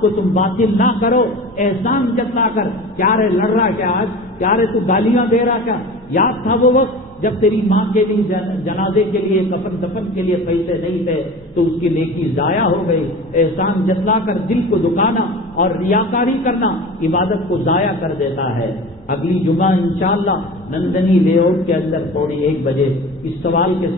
کو تم باطل نہ کرو احسان جتلا کر. کیا رے لڑ رہا کیا آج؟ کیا رے تو گالیاں دے رہا کیا؟ یاد تھا وہ وقت جب تیری ماں کے لیے جنازے کے لیے کفن دفن کے لیے پیسے نہیں تھے تو اس کی نیکی ضائع ہو گئی. احسان جتلا کر دل کو دکانا اور ریاکاری کرنا عبادت کو ضائع کر دیتا ہے. اگلی جمعہ انشاءاللہ نندنی لے آؤٹ کے اندر 1:15 بجے اس سوال کے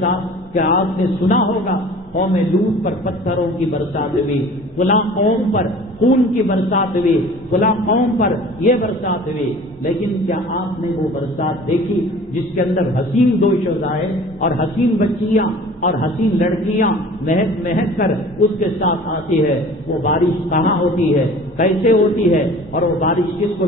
ساتھ کہ آپ نے سنا ہوگا قوم لوط پر پتھروں کی برسات ہوئی، فلاں قوم پر خون کی برسات ہوئی، فلاں قوم پر یہ برسات ہوئی. لیکن کیا آپ نے وہ برسات دیکھی جس کے اندر حسین دوشوز آئے اور حسین بچیاں اور حسین لڑکیاں مہک مہک کر اس کے ساتھ آتی ہے؟ وہ بارش کہاں ہوتی ہے، کیسے ہوتی ہے اور وہ بارش کس کو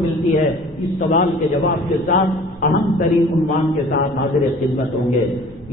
ملتی ہے؟ اس سوال کے جواب کے ساتھ اہم ترین عنوان کے ساتھ حاضر خدمت ہوں گے.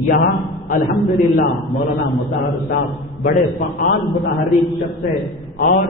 یہاں الحمدللہ مولانا مطہر صاحب بڑے فعال متحرک شخص ہے اور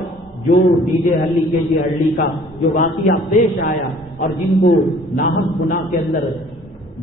جو ڈی جے ہلی کے جی ہلی کا جو واقعہ پیش آیا اور جن کو ناحق گناہ کے اندر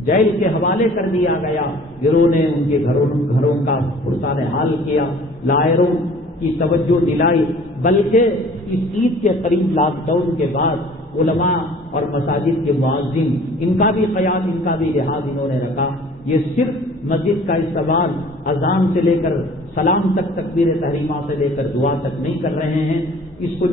جیل کے حوالے کر دیا گیا، گروہ نے ان کے گھروں کا پرسان حال کیا، لائروں کی توجہ دلائی، بلکہ اس عید کے قریب لاک ڈاؤن کے بعد علماء اور مساجد کے معاذین ان کا بھی خیال، ان کا بھی لحاظ انہوں نے رکھا. یہ صرف مسجد کا استقبال اذان سے لے کر سلام تک، تکبیر تحریمہ سے لے کر دعا تک نہیں کر رہے ہیں، اس کو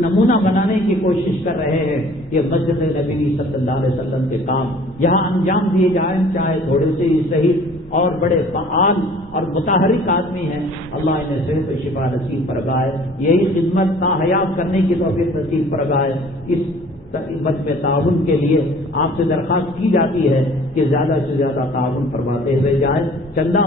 نمونہ بنانے کی کوشش کر رہے ہیں. یہ مسجد نبی صلی اللہ علیہ وسلم کے کام یہاں انجام دیے جائیں، چاہے تھوڑے سے ہی صحیح، اور بڑے فعال اور متحرک آدمی ہیں. اللہ انہیں صحت و شفا نصیب فرمائے، یہی خدمت تا حیات کرنے کی توفیق نصیب فرمائے. اس خدمت میں تعاون کے لیے آپ سے درخواست کی جاتی ہے کہ زیادہ سے زیادہ تعاون فرماتے ہوئے جائیں، چندہ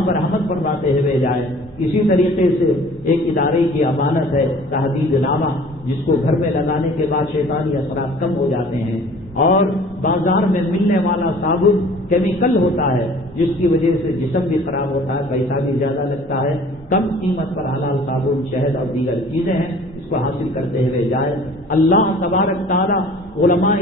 مرحمت فرماتے ہوئے جائیں. اسی طریقے سے ایک ادارے کی امانت ہے تحدید نامہ، جس کو گھر میں لگانے کے بعد شیطانی اثرات کم ہو جاتے ہیں. اور بازار میں ملنے والا صابن کیمیکل ہوتا ہے جس کی وجہ سے جسم بھی خراب ہوتا ہے، پیسہ بھی زیادہ لگتا ہے. کم قیمت پر حلال صابن، شہد اور دیگر چیزیں ہیں، اس کو حاصل کرتے ہوئے جائیں. اللہ تبارک تعالی علماء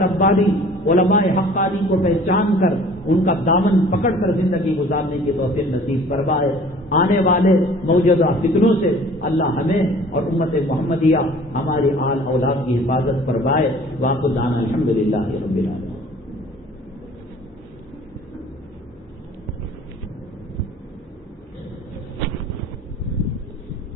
ربانی، علماء حقانی کو پہچان کر ان کا دامن پکڑ کر زندگی گزارنے کی توفیق نصیب فرمائے. آنے والے موجودہ فتنوں سے اللہ ہمیں اور امت محمدیہ ہماری آل اولاد کی حفاظت فرمائے. واقع دعوانا الحمدللہ رب العالمین.